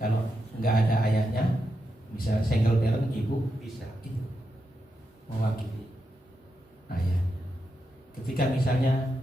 Kalau nggak ada ayahnya, misalnya single parent, ibu bisa itu mewakili ayah. Ketika misalnya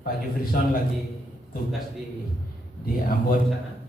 Pak Jefferson lagi tugas di Ambon sana,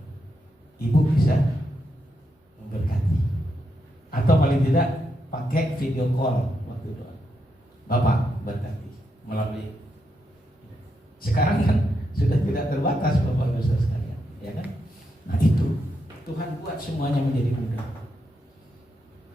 ibu bisa memberkati, atau paling tidak pakai video call waktu doa, Bapak berkati melalui. Sekarang kan sudah tidak terbatas Bapak Ibu sekalian, ya kan? Nah itu Tuhan buat semuanya menjadi mudah.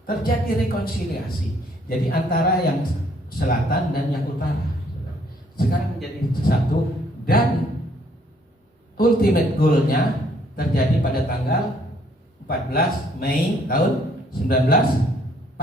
Terjadi rekonsiliasi. Jadi antara yang selatan dan yang utara sekarang menjadi satu, dan ultimate goalnya terjadi pada tanggal 14 Mei tahun 1948,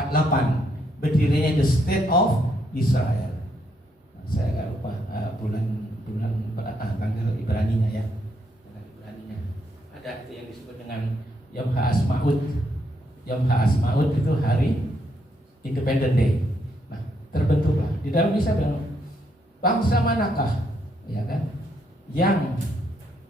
berdirinya the State of Israel. Nah, saya agak lupa bulan tanggal Ibraninya ya. Tanggal Ibraninya ada itu yang disebut dengan Yom HaAsmaut. Yom HaAsmaut itu hari Independent Day. Nah, terbentuklah di dalam Israel bangsa manakah, ya kan, yang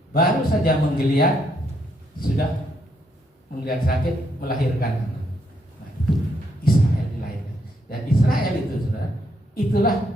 baru saja menggeliat sudah menggeliat sakit melahirkan anak. Nah, itu Israel dilahirkan. Dan Israel itu saudara, itulah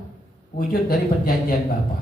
wujud dari perjanjian Bapa.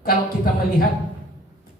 Kalau kita melihat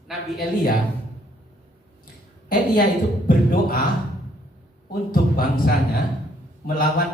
Nabi Elia itu berdoa untuk bangsanya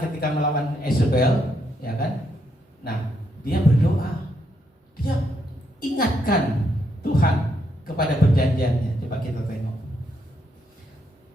ketika melawan Yezebel, ya kan? Nah, dia berdoa, dia ingatkan Tuhan kepada perjanjiannya. Coba kita tengok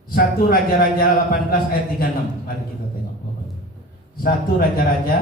1 Raja-Raja 18 ayat 36. Mari kita tengok 1 Raja-Raja.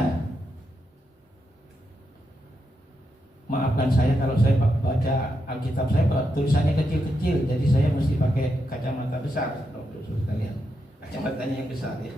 Maafkan saya kalau saya baca Alkitab saya tulisannya kecil-kecil, jadi saya mesti pakai kacamata besar, saudara sekalian. Kacamatanya yang besar ya.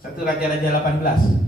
1 Raja-Raja 18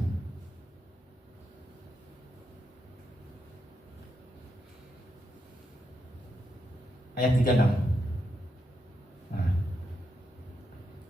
ayat 36. Nah,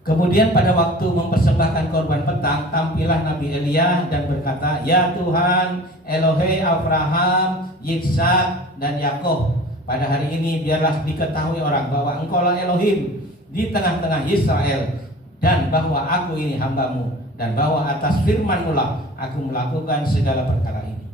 kemudian pada waktu mempersembahkan korban petang, tampillah Nabi Elia dan berkata, "Ya Tuhan, Elohe Abraham, Yitzhak dan Yakub, pada hari ini biarlah diketahui orang bahwa Engkaulah Elohim di tengah-tengah Israel, dan bahwa aku ini hambamu, dan bahwa atas firman-Mu lah aku melakukan segala perkara ini."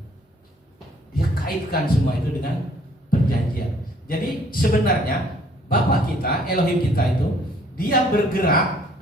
Dia kaitkan semua itu dengan perjanjian. Jadi sebenarnya Bapa kita, Elohim kita itu, dia bergerak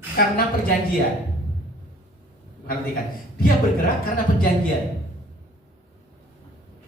karena perjanjian. Perhatikan, dia bergerak karena perjanjian.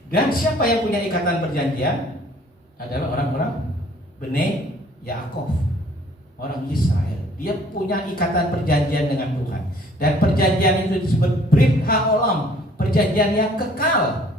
Dan siapa yang punya ikatan perjanjian adalah orang-orang Bene Yaakov, orang Israel. Dia punya ikatan perjanjian dengan Tuhan. Dan perjanjian itu disebut Brit Haolam, perjanjian yang kekal.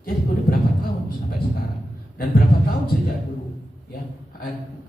Jadi udah berapa tahun sampai sekarang, dan berapa tahun sejak dulu, ya,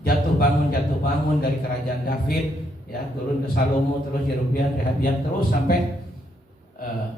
jatuh bangun dari kerajaan David, ya, turun ke Salomo, terus Yerobeam, Rehabiam, terus sampai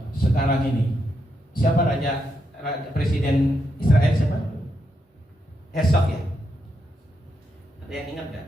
sekarang ini. Siapa raja presiden Israel siapa? Herzog, ya. Ada yang ingat nggak?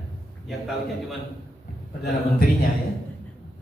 Yang tahunya cuma perdana menterinya, ya.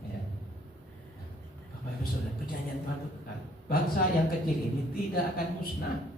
Ya. Bapak Ibu Saudara, perjanjian Tuhan itu bangsa yang kecil ini tidak akan musnah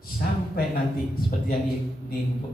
sampai nanti seperti yang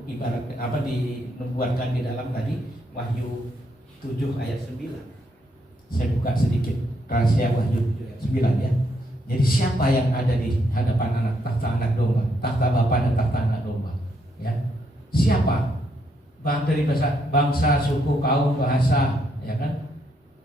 ibarat dinubuatkan di dalam tadi Wahyu 7 ayat 9. Saya buka sedikit rahasia Wahyu 7 ayat 9, ya. Jadi siapa yang ada di hadapan tahta anak domba, tahta Bapa dan tahta anak domba, ya? Siapa? Dari bangsa, suku, kaum, bahasa, ya kan,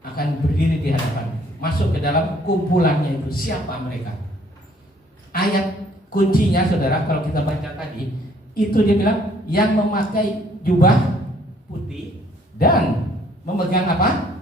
akan berdiri di hadapan, masuk ke dalam kumpulannya itu. Siapa mereka? Ayat kuncinya, saudara, kalau kita baca tadi, itu dia bilang yang memakai jubah putih dan memegang apa?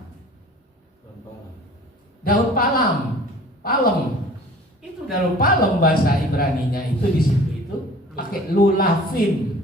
Daun palem. Itu daun palem bahasa Ibraninya itu di situ itu pakai lulavim.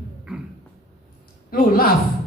Lulav.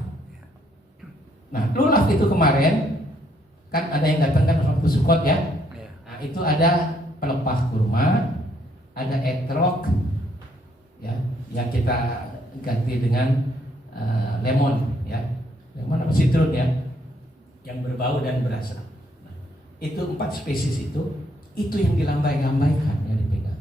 Nah, lulav itu kemarin kan ada yang datang kan waktu Sukot, ya. Nah, itu ada pelepah kurma, ada etrog, ya, yang kita ganti dengan lemon, ya, lemon apa sitrun, ya, yang berbau dan berasa. Nah, itu 4 spesies itu yang dilambai-lambaikan, yang dipegang.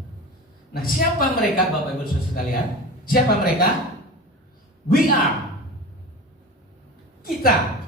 Nah, siapa mereka, Bapak Ibu Saudara sekalian? Siapa mereka? We are. Kita.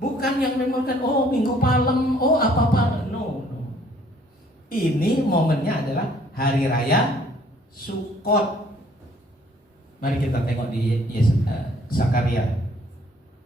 Bukan yang memorikan, oh Minggu Palem, oh apa-apa. No. Ini momennya adalah Hari Raya Sukot. Mari kita tengok di Zakaria.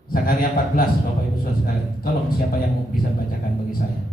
Zakaria 14, Bapak Ibu Saudara sekalian. Tolong siapa yang bisa bacakan bagi saya?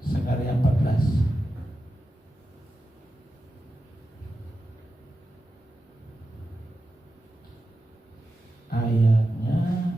Zakaria 14.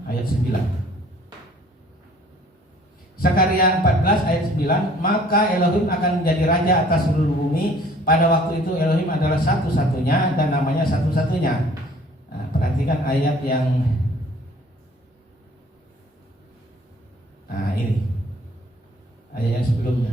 Ayat 9. Zakaria 14 ayat 9, maka Elohim akan menjadi raja atas seluruh bumi. Pada waktu itu Elohim adalah satu-satunya dan namanya satu-satunya. Nah, perhatikan ayat yang ini. Ayat yang sebelumnya.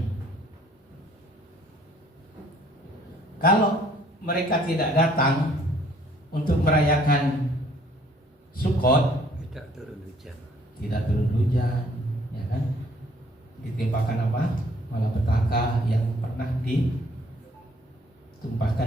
Kalau mereka tidak datang untuk merayakan Sukot, tidak turun hujan, ya kan? Ditimpakan apa? Malapetaka yang pernah ditumpahkan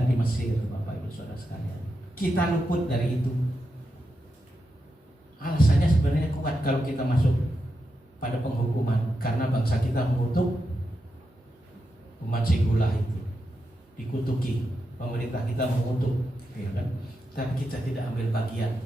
di Mesir, Bapak Ibu Saudara sekalian. Kita luput dari itu. Alasannya sebenarnya kuat kalau kita masuk pada penghukuman, karena bangsa kita mengutuk umat Sigula itu, dikutuki, pemerintah kita mengutuk, ya kan? Dan kita tidak ambil bagian.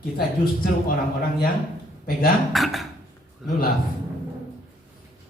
Kita justru orang-orang yang pegang lulav.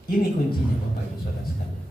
Ini kuncinya, Bapak Ibu Saudara sekalian.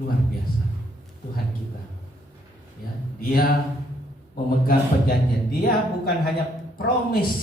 Luar biasa Tuhan kita, ya. Dia memegang perjanjian. Dia bukan hanya promise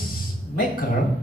maker,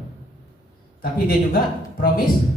tapi dia juga promise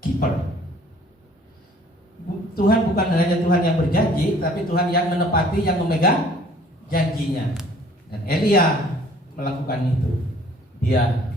keeper. Tuhan bukan hanya Tuhan yang berjanji, tapi Tuhan yang menepati, yang memegang janjinya. Dan Elia melakukan itu. Dia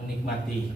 menikmati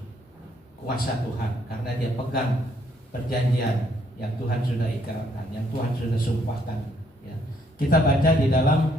kuasa Tuhan, karena dia pegang perjanjian yang Tuhan sudah ikrarkan, yang Tuhan sudah sumpahkan. Ya. Kita baca di dalam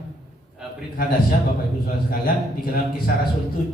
Brit Hadasyah, Bapak Ibu Saudara sekalian, di dalam Kisah Rasul 7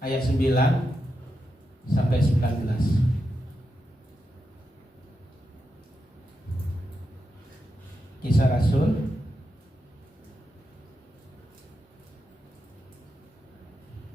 ayat 9 sampai 19. Kisah Rasul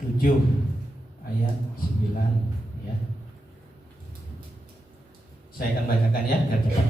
7 ayat 9 ya. Saya akan bacakan ya, biar cepat.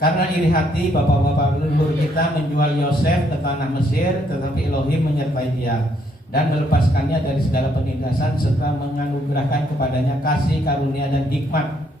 Karena iri hati bapak-bapak leluhur kita menjual Yosef ke tanah Mesir, tetapi Elohim menyertai dia dan melepaskannya dari segala penindasan serta menganugerahkan kepadanya kasih, karunia dan hikmat.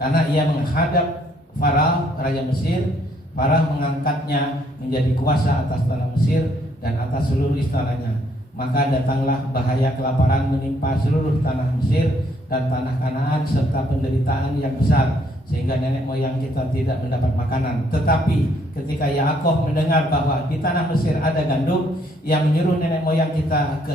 Karena ia menghadap Farao raja Mesir, Farao mengangkatnya menjadi kuasa atas tanah Mesir dan atas seluruh istananya. Maka datanglah bahaya kelaparan menimpa seluruh tanah Mesir dan tanah Kanaan serta penderitaan yang besar, sehingga nenek moyang kita tidak mendapat makanan. Tetapi ketika Yakov mendengar bahwa di tanah Mesir ada gandum, yang menyuruh nenek moyang kita ke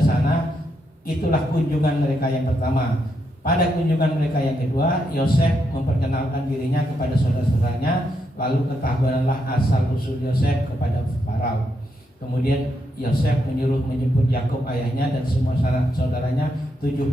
sana. Itulah kunjungan mereka yang pertama. Pada kunjungan mereka yang kedua, Yosef memperkenalkan dirinya kepada saudara-saudaranya. Lalu ketahuanlah asal usul Yosef kepada Farao. Kemudian Yosef menyuruh menjemput Yakub ayahnya dan semua saudaranya, 75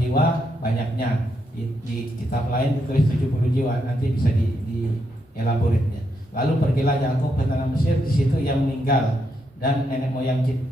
jiwa banyaknya. Di kitab lain ditulis 70 jiwa, nanti bisa di elaborate ya. Lalu pergilah Yakub ke tanah Mesir, di situ ia meninggal dan nenek moyang kita,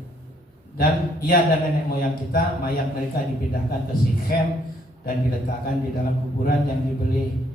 dan ia dan nenek moyang kita, mayat mereka dipindahkan ke Sikhem dan diletakkan di dalam kuburan yang dibeli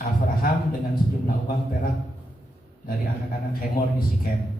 Abraham dengan sejumlah uang perak dari anak-anak Hemor di Sikhem.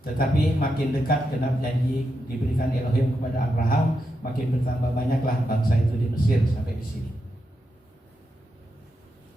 Tetapi makin dekat genap janji diberikan Elohim kepada Abraham, makin bertambah banyaklah bangsa itu di Mesir. Sampai di sini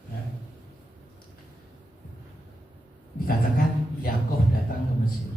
ya. Dikatakan Yakov datang ke Mesir,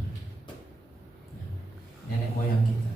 nenek moyang kita,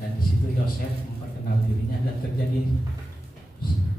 dan di situ Yosef memperkenal dirinya dan terjadi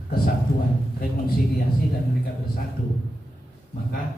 kesatuan, rekonsiliasi, dan mereka bersatu. Maka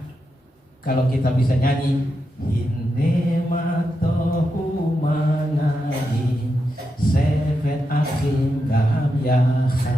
kalau kita bisa nyanyi Hine matohu manadi Sefet akhim gam yaha.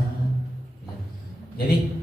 Jadi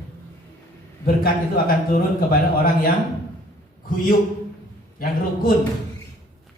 berkat itu akan turun kepada orang yang guyup, yang rukun,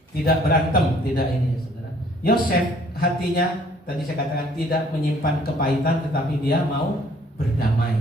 tidak berantem, tidak ini ya saudara. Yosef hatinya tadi saya katakan tidak menyimpan kepahitan, tetapi dia mau berdamai.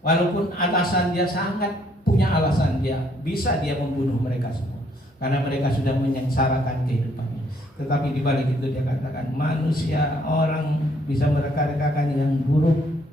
Walaupun alasan dia sangat punya alasan, dia bisa membunuh mereka semua karena mereka sudah menyengsarakan kehidupannya. Tetapi di balik itu dia katakan, manusia orang bisa mereka-rekakan yang buruk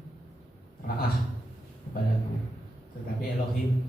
ra'ah kepadaku, tetapi Elohim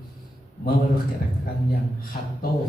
mereka-rekakan yang hatov,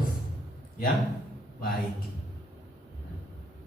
yang baik.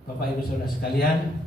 Bapak Ibu Saudara sekalian,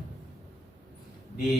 di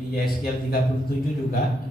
di Yeskiel 37 juga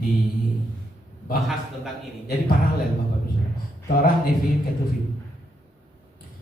dibahas tentang ini. Jadi paralel Bapak Ibu Saudara. Torah, Nevi'im, Ketuvim.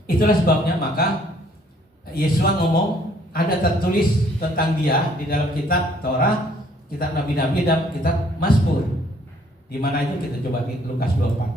Itulah sebabnya maka Yesua ngomong ada tertulis tentang dia di dalam kitab Torah, kitab Nabi-Nabi, dan kitab Mazmur. Di mana itu kita coba di Lukas 24.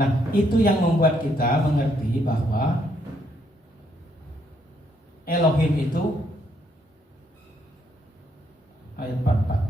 Nah, itu yang membuat kita mengerti bahwa Elohim itu ayat 44.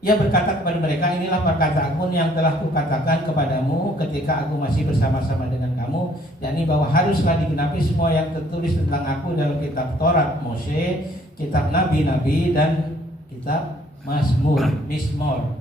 Ia berkata kepada mereka, inilah perkataanku yang telah kukatakan kepadamu ketika aku masih bersama-sama dengan kamu, yakni bahwa haruslah digenapi semua yang tertulis tentang aku dalam kitab Taurat Mose, kitab Nabi-Nabi, dan kitab Mazmur, Mizmor.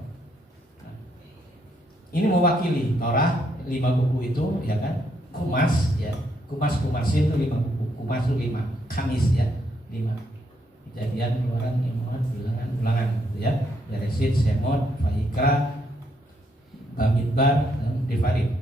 Ini mewakili Torah 5 buku itu, ya kan? Kumas, ya. Kumas-kumasin itu 5 buku. Kumas itu 5, Kamis ya 5. Kejadian, Keluaran, Imot, Bilangan, gitu ya. Beresit, Semot, Vayikra, Bamidbar, dan Devarim.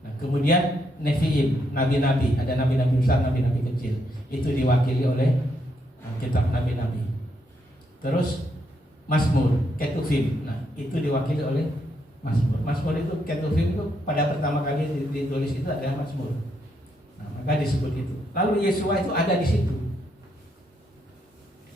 Nah, kemudian Nevi'im, nabi-nabi, ada nabi-nabi besar, nabi-nabi kecil. Itu diwakili oleh kitab nabi-nabi. Terus Mazmur, Ketuvim. Nah, itu diwakili oleh Mazmur. Mazmur itu, Ketuvim itu pada pertama kali ditulis itu adalah Mazmur. Nah, maka disebut itu. Lalu Yesua itu ada di situ.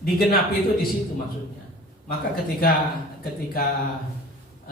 Digenapi itu di situ maksudnya. Maka ketika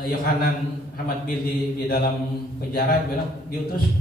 Yohanan Hamad Bil di dalam penjara, bilang diutus,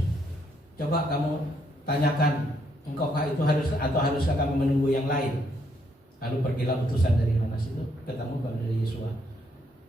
coba kamu tanyakan, engkaukah itu haruskah kami menunggu yang lain? Lalu pergilah utusan dari Yohanes itu ketemu kepada Yesua.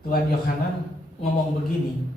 Tuhan Yohanes ngomong begini,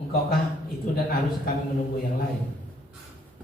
engkaukah itu dan harus kami menunggu yang lain?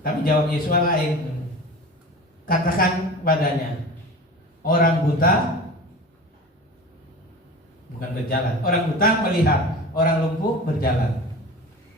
Tapi jawab Yesua lain. Katakan padanya, orang buta bukan berjalan, orang buta melihat, orang lumpuh berjalan,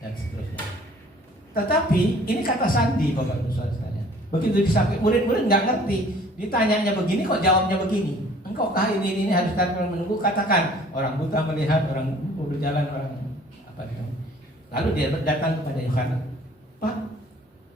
dan seterusnya. Tetapi ini kata sandi, Bapak Ibu Saudara sekalian. Begitu disampaikan, murid-murid nggak ngerti. Ditanyanya begini kok jawabnya begini. Engkaukah ini harus kami menunggu? Katakan, orang buta melihat, orang lumpuh berjalan, orang apa itu. Lalu dia datang kepada Yohanes. Pak,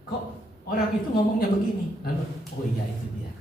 kok orang itu ngomongnya begini? Lalu, oh iya itu dia.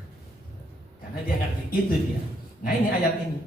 Karena dia ngerti, itu dia. Nah ini ayat ini.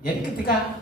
Jadi ketika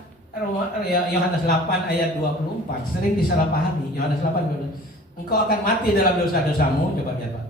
Yohanes 8 ayat 24 sering disalahpahami. Yohanes 8, engkau akan mati dalam dosa-dosamu. Coba lihat Pak.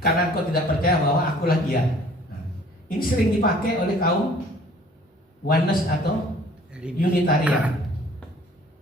Karena engkau tidak percaya bahwa akulah dia. Nah, ini sering dipakai oleh kaum oneness atau Unitarian.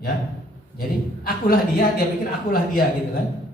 Ya, jadi akulah dia pikir akulah dia gitu kan.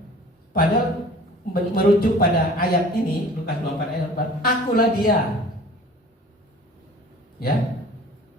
Padahal merujuk pada ayat ini Lukas 24 ayat 4, akulah dia. Ya,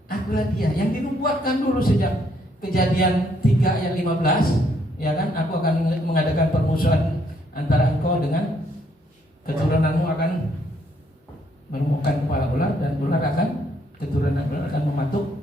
akulah dia yang dinubuatkan dulu sejak Kejadian 3 ayat 15, ya kan? Aku akan mengadakan permusuhan antara engkau dengan keturunanmu, akan menemukan kepala ular dan ular akan keturunan ular akan mematuk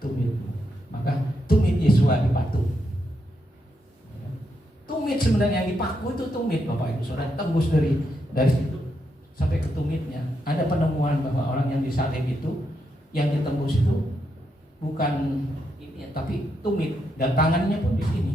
tumitmu. Maka tumit Yesua dipatuk. Tumit sebenarnya yang dipaku itu tumit, Bapak Ibu Saudara, tembus dari situ sampai ke tumitnya. Ada penemuan bahwa orang yang disalib itu, yang ditembus itu bukan ini, tapi tumit, dan tangannya pun di sini,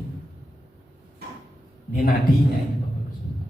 di nadinya ini, Bapak Ibu Saudara.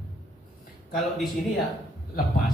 Kalau di sini ya lepas,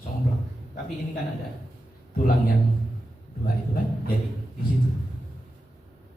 somplak, tapi ini kan ada tulang yang dua itu kan, jadi di situ.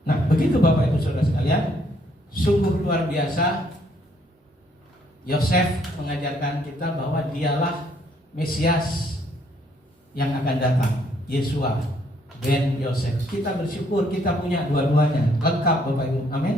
Nah begitu Bapak Ibu Saudara sekalian, sungguh luar biasa. Yosef mengajarkan kita bahwa dialah Mesias yang akan datang, Yesua ben Yosef. Kita bersyukur kita punya dua-duanya, lengkap Bapak Ibu, amin.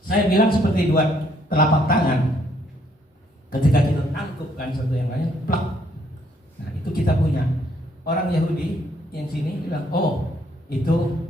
Saya bilang seperti dua telapak tangan. Ketika kita tangkupkan satu yang lain, plak. Nah itu kita punya. Orang Yahudi yang sini bilang, oh itu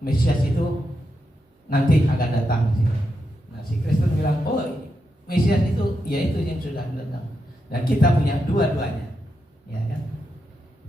Mesias itu nanti akan datang. Nah si Kristen bilang, oh Mesias itu ya itu yang sudah datang. Dan kita punya dua-duanya, ya kan?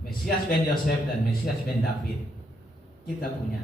Mesias ben Yosef dan Mesias ben David. Kita punya.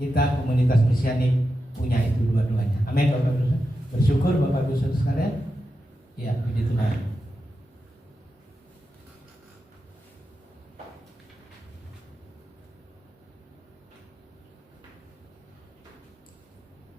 Kita komunitas Mesianik punya itu dua-duanya. Amin Bapak Ibu. Bersyukur Bapak Ibu sekalian. Ya, puji Tuhan.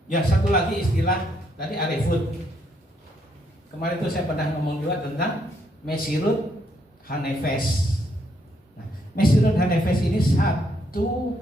Ya, satu lagi istilah tadi arefut. Kemarin itu saya pernah ngomong juga tentang Mesirut Hanefes. Nah, Mesirut Hanefes ini satu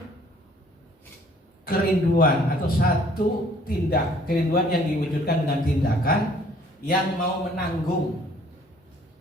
kerinduan atau satu kerinduan yang diwujudkan dengan tindakan yang mau menanggung,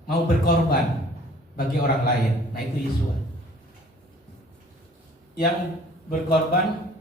mau berkorban bagi orang lain. Nah itu Yesua yang berkorban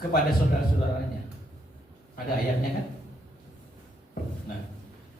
kepada saudara-saudaranya. Ada ayatnya kan? Nah,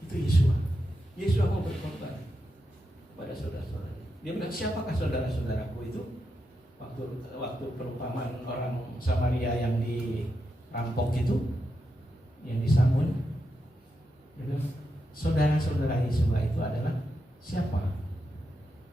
itu Yesua. Yesua mau berkorban kepada saudara-saudaranya. Dia bilang, siapakah saudara-saudaraku itu? Waktu perumpamaan orang Samaria yang dirampok itu, yang disamun, dia bilang, saudara-saudara Yesua itu adalah siapa?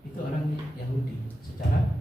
Itu orang Yahudi secara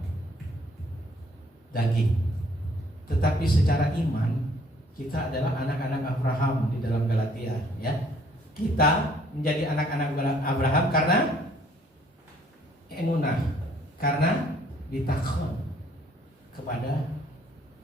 daging. Tetapi secara iman kita adalah anak-anak Abraham di dalam Galatia, ya. Kita menjadi anak-anak Abraham karena emunah, karena ditakon kepada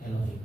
Elohim.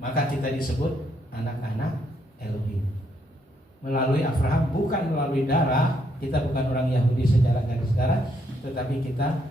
Maka kita disebut anak-anak Elohim. Melalui Abraham, bukan melalui darah. Kita bukan orang Yahudi secara garis darah, tetapi kita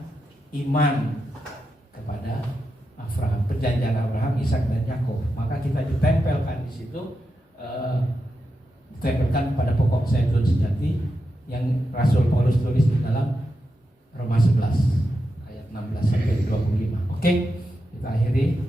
iman kepada Abraham, perjanjian Abraham, Ishak dan Yakub. Maka kita ditempelkan di situ, ditempelkan pada pokok zaitun sejati yang Rasul Paulus tulis di dalam Roma 11 ayat 16 sampai 25. Oke, kita akhiri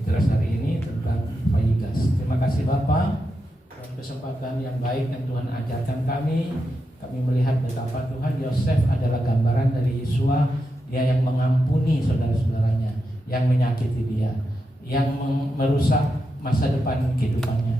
Terus hari ini tentang Payigas. Terima kasih Bapak dalam kesempatan yang baik yang Tuhan ajarkan kami. Kami melihat betapa Tuhan Yosef adalah gambaran dari Yesua. Dia yang mengampuni saudara-saudaranya, yang menyakiti dia, yang merusak masa depan kehidupannya.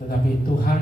Tetapi Tuhan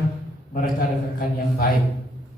mereka-rekakan yang baik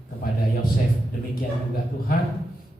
kepada Yosef. Demikian juga Tuhan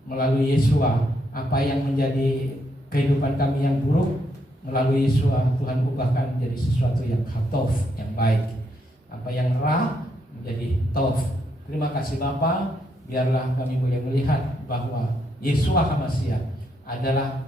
melalui Yesua, apa yang menjadi kehidupan kami yang buruk, melalui Yesua Tuhan ubahkan menjadi sesuatu yang hatof, yang baik. Apa yang ra menjadi tof. Terima kasih Bapa, biarlah kami boleh melihat bahwa Yesua HaMashiach adalah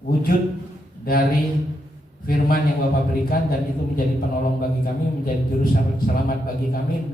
wujud dari firman yang Bapak berikan, dan itu menjadi penolong bagi kami, menjadi juru selamat bagi kami,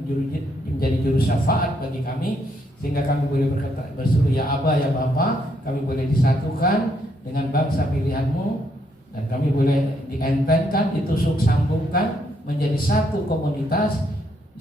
menjadi juru syafaat bagi kami, sehingga kami boleh berkata berseru ya Aba ya Bapa, kami boleh disatukan dengan bangsa pilihan-Mu, dan kami boleh dientenkan, ditusuk sambungkan menjadi satu komunitas,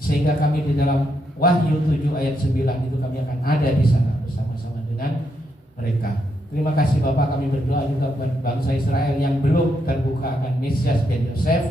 sehingga kami di dalam Wahyu 7 ayat 9 itu kami akan ada di sana bersama-sama dengan mereka. Terima kasih Bapak, kami berdoa juga buat bangsa Israel yang belum terbuka akan Mesias dan Yosef.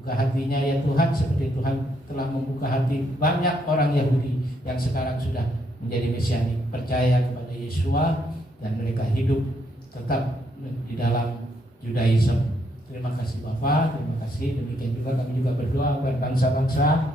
Buka hatinya ya Tuhan, seperti Tuhan telah membuka hati banyak orang Yahudi yang sekarang sudah menjadi Mesianik, percaya kepada Yesua, dan mereka hidup tetap di dalam Judaism. Terima kasih Bapak, terima kasih. Demikian juga kami juga berdoa buat bangsa-bangsa,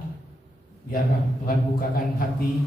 biarlah Tuhan bukakan hati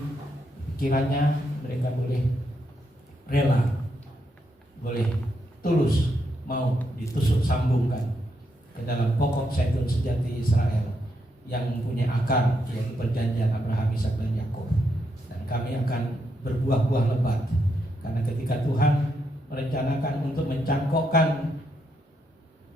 kiranya mereka boleh rela, boleh tulus mau ditusuk sambungkan ke dalam pokok zaitun sejati Israel yang mempunyai akar, yaitu perjanjian Abraham, Ishak dan Yakub. Dan kami akan berbuah-buah lebat, karena ketika Tuhan merencanakan untuk mencangkokkan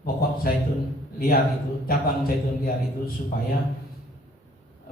pokok zaitun liar itu, cabang zaitun liar itu, supaya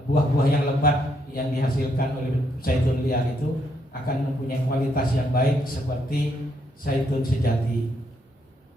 buah-buah yang lebat yang dihasilkan oleh zaitun liar itu akan mempunyai kualitas yang baik seperti zaitun sejati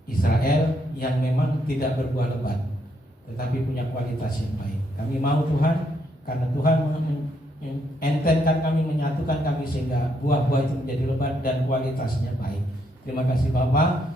Israel yang memang tidak berbuah lebat tetapi punya kualitas yang baik. Kami mau Tuhan, karena Tuhan mengentenkan kami, menyatukan kami sehingga buah-buah itu menjadi lebat dan kualitasnya baik. Terima kasih Bapak.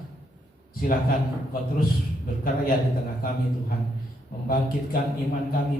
Silakan Kau terus berkarya di tengah kami Tuhan, membangkitkan iman kami,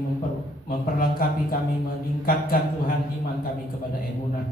memperlengkapi kami, meningkatkan Tuhan iman kami kepada emunah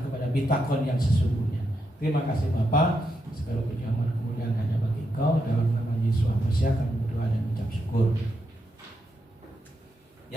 kepada bitakon yang sesungguhnya. Terima kasih Bapa. Segala puji amat kemuliaan hanya bagi Engkau, dalam nama Yesus HaMashiach kami berdoa dan mengucap syukur.